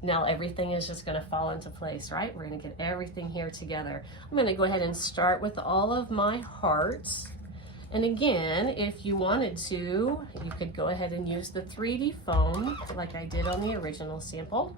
now everything is just gonna fall into place, right? We're gonna get everything here together. I'm gonna go ahead and start with all of my hearts. And again, if you wanted to, you could go ahead and use the 3D foam like I did on the original sample.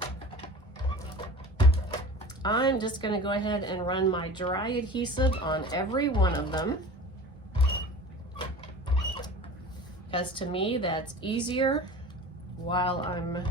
I'm just gonna go ahead and run my dry adhesive on every one of them. Because to me, that's easier. While I'm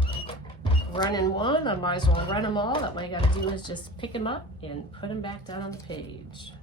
running one, I might as well run them all. That way I gotta do is just pick them up and put them back down on the page.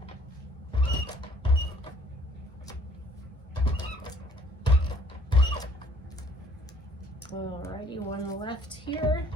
Alrighty, one left here.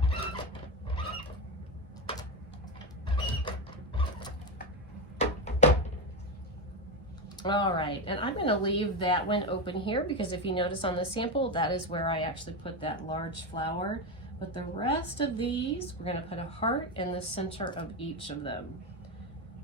All right, and I'm gonna leave that one open here because if you notice on the sample, that is where I actually put that large flower. But the rest of these, we're gonna put a heart in the center of each of them.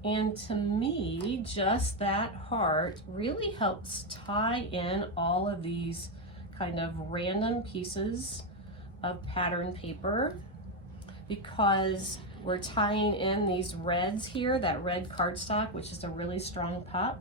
And to me, just that heart really helps tie in all of these kind of random pieces of pattern paper because we're tying in these reds here, that red cardstock, which is a really strong pop.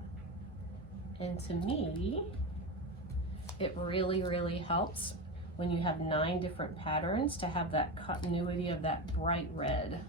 And to me, it really, really helps when you have 9 different patterns to have that continuity of that bright red.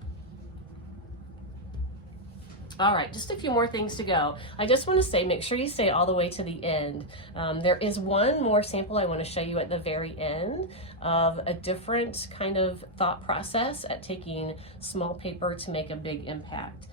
All right, just a few more things to go. I just want to say, make sure you stay all the way to the end. There is one more sample I want to show you at the very end of a different kind of thought process at taking small paper to make a big impact.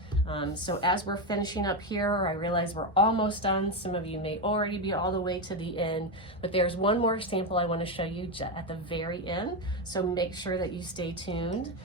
So as we're finishing up here, I realize we're almost done. Some of you may already be all the way to the end, but there's one more sample I want to show you at the very end. So make sure that you stay tuned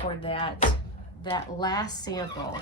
for that last sample.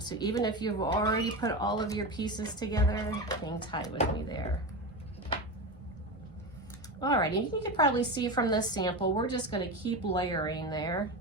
So even if you've already put all of your pieces together, hang tight with me there. All right, and you can probably see from this sample, we're just going to keep layering there.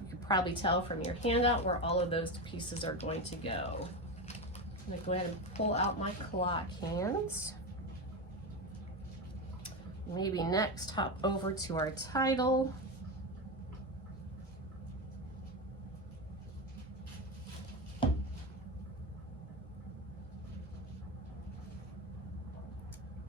You can probably tell from your handout where all of those pieces are going to go. I'm going to go ahead and pull out my clock hands. Maybe next hop over to our title.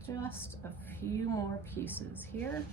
Just a few more pieces here.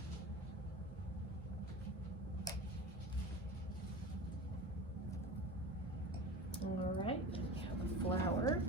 All right, we have a flower.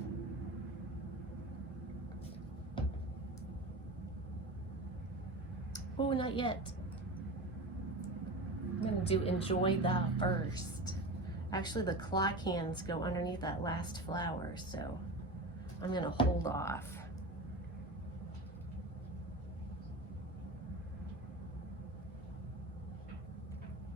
Oh, not yet. I'm gonna do enjoy thou first. Actually, the clock hands go underneath that last flower, so I'm gonna hold off.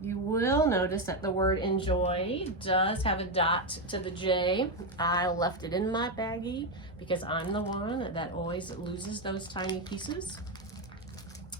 You will notice that the word enjoy does have a dot to the J. I left it in my baggie because I'm the one that always loses those tiny pieces.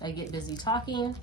I get busy talking,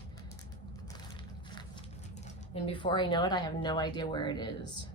and before I know it, I have no idea where it is.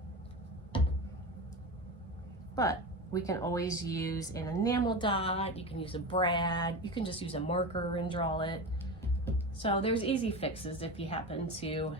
But we can always use an enamel dot, you can use a brad, you can just use a marker and draw it. So there's easy fixes if you happen to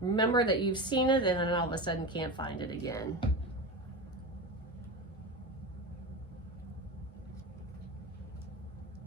remember that you've seen it and then all of a sudden can't find it again.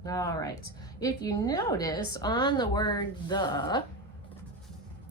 All right, if you notice on the word the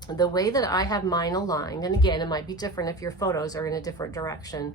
way that I have mine aligned, and again, it might be different if your photos are in a different direction,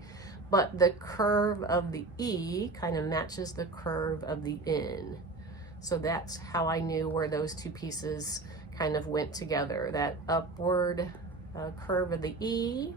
but the curve of the E kind of matches the curve of the N. So that's how I knew where those two pieces kind of went together. That upward curve of the E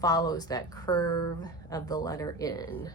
follows that curve of the letter N.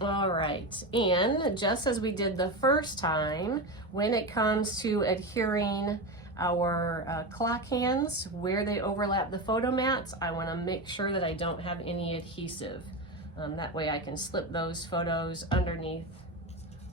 All right, and just as we did the first time, when it comes to adhering our clock hands, where they overlap the photo mats, I want to make sure that I don't have any adhesive. That way I can slip those photos underneath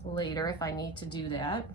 later if I need to do that.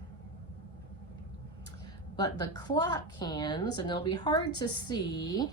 But the clock hands, and they'll be hard to see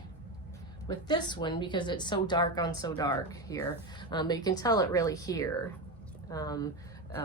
with this one because it's so dark on so dark here, but you can tell it really here,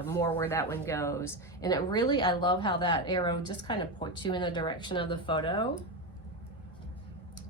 more where that one goes. And it really, I love how that arrow just kind of puts you in the direction of the photo.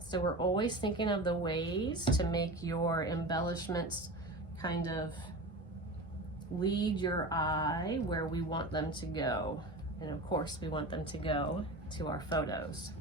So we're always thinking of the ways to make your embellishments kind of lead your eye where we want them to go. And of course, we want them to go to our photos.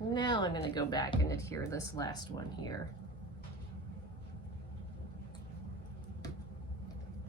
Now I'm going to go back and adhere this last one here.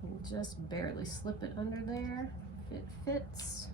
And just barely slip it under there if it fits.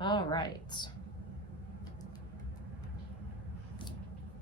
All right.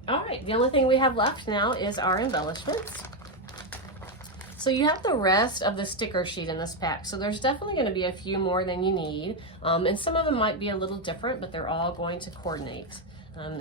All right, the only thing we have left now is our embellishments. So you have the rest of the sticker sheet in this pack. So there's definitely going to be a few more than you need. And some of them might be a little different, but they're all going to coordinate.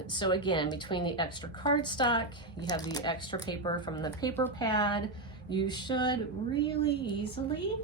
So again, between the extra cardstock, you have the extra paper from the paper pad, you should really easily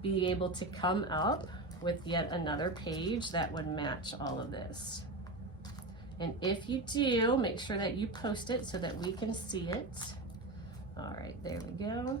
be able to come up with yet another page that would match all of this. And if you do, make sure that you post it so that we can see it. All right, there we go.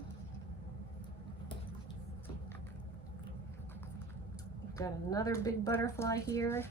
Got another big butterfly here.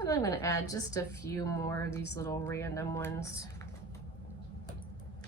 And I'm going to add just a few more of these little random ones,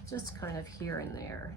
just kind of here and there,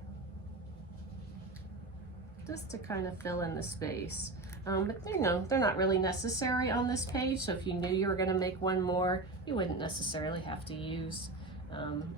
just to kind of fill in the space. But you know, they're not really necessary on this page, so if you knew you were going to make one more, you wouldn't necessarily have to use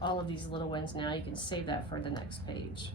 all of these little ones now. You can save that for the next page.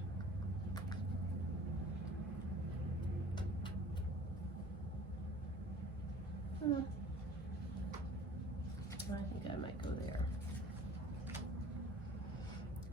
I think I might go there.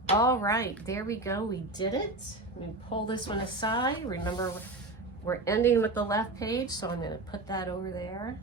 All right, there we go. We did it. Let me pull this one aside. Remember, we're ending with the left page, so I'm going to put that over there.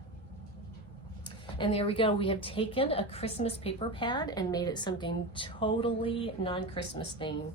And there we go. We have taken a Christmas paper pad and made it something totally non-Christmas themed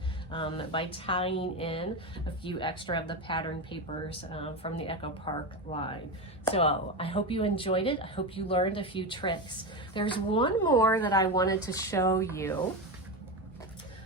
by tying in a few extra of the pattern papers from the Echo Park line. So I hope you enjoyed it. I hope you learned a few tricks. There's one more that I wanted to show you.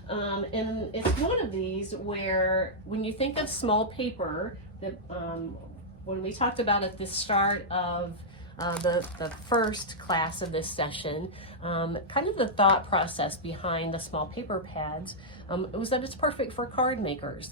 And it's one of these where when you think of small paper, that when we talked about at the start of the first class of this session, kind of the thought process behind the small paper pads was that it's perfect for card makers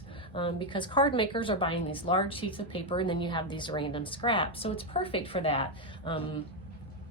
because card makers are buying these large sheets of paper and then you have these random scraps. So it's perfect for that.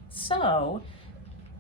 So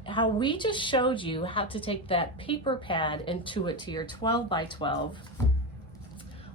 how we just showed you how to take that paper pad and to it to your 12 by 12.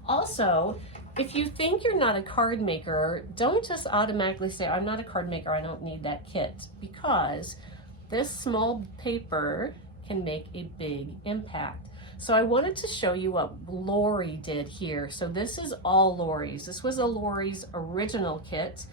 Also, if you think you're not a card maker, don't just automatically say, I'm not a card maker, I don't need that kit, because this small paper can make a big impact. So I wanted to show you what Lori did here. So this is all Lori's. This was a Lori's original kit.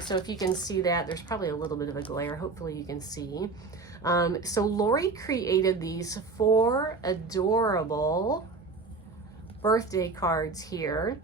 So if you can see that, there's probably a little bit of a glare, hopefully you can see. So Lori created these 4 adorable birthday cards here.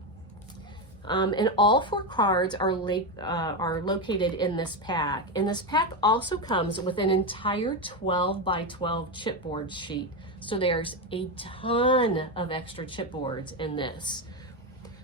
And all 4 cards are located in this pack. And this pack also comes with an entire 12 by 12 chipboard sheet. So there's a ton of extra chipboards in this.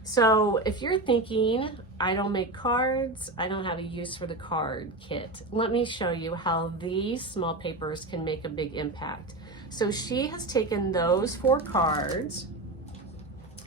So if you're thinking, I don't make cards, I don't have a use for the card kit, let me show you how these small papers can make a big impact. So she has taken those 4 cards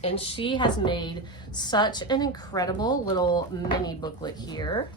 and she has made such an incredible little mini booklet here.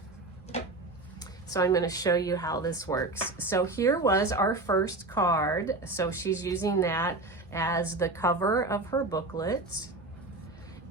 So I'm going to show you how this works. So here was our first card. So she's using that as the cover of her booklet.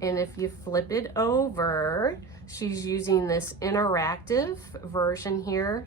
And if you flip it over, she's using this interactive version here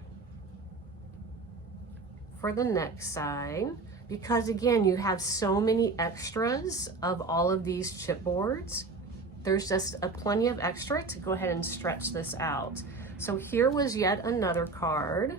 for the next side. Because again, you have so many extras of all of these chipboards. There's just plenty of extra to go ahead and stretch this out. So here was yet another card.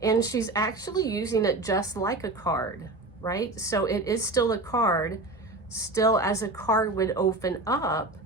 And she's actually using it just like a card, right? So it is still a card, still as a card would open up,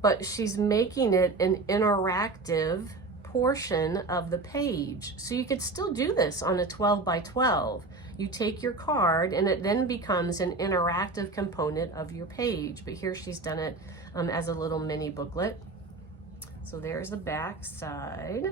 but she's making it an interactive portion of the page. So you could still do this on a 12 by 12. You take your card and it then becomes an interactive component of your page. But here she's done it as a little mini booklet. So there's the back side.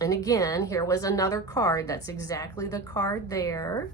And again, here was another card. That's exactly the card there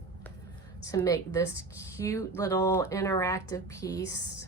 to make this cute little interactive piece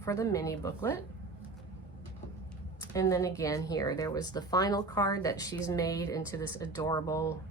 for the mini booklet. And then again here, there was the final card that she's made into this adorable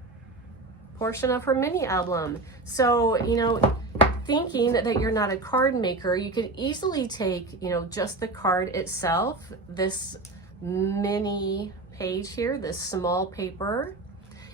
portion of her mini album. So, you know, thinking that you're not a card maker, you could easily take, you know, just the card itself, this mini page here, this small paper,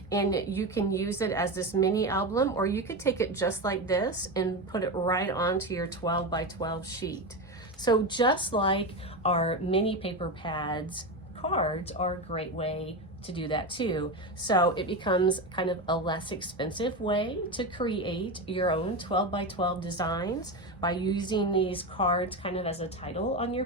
and you can use it as this mini album, or you could take it just like this and put it right onto your 12 by 12 sheet. So just like our mini paper pads, cards are a great way to do that too. So it becomes kind of a less expensive way to create your own 12 by 12 designs by using these cards kind of as a title on your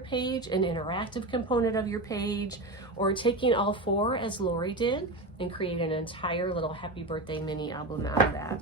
page, an interactive component of your page, or taking all 4 as Lori did and create an entire little happy birthday mini album out of that.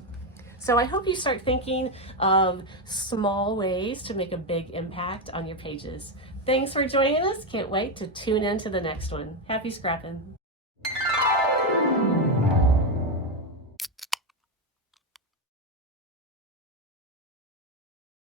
So I hope you start thinking of small ways to make a big impact on your pages. Thanks for joining us. Can't wait to tune in to the next one. Happy scrapping.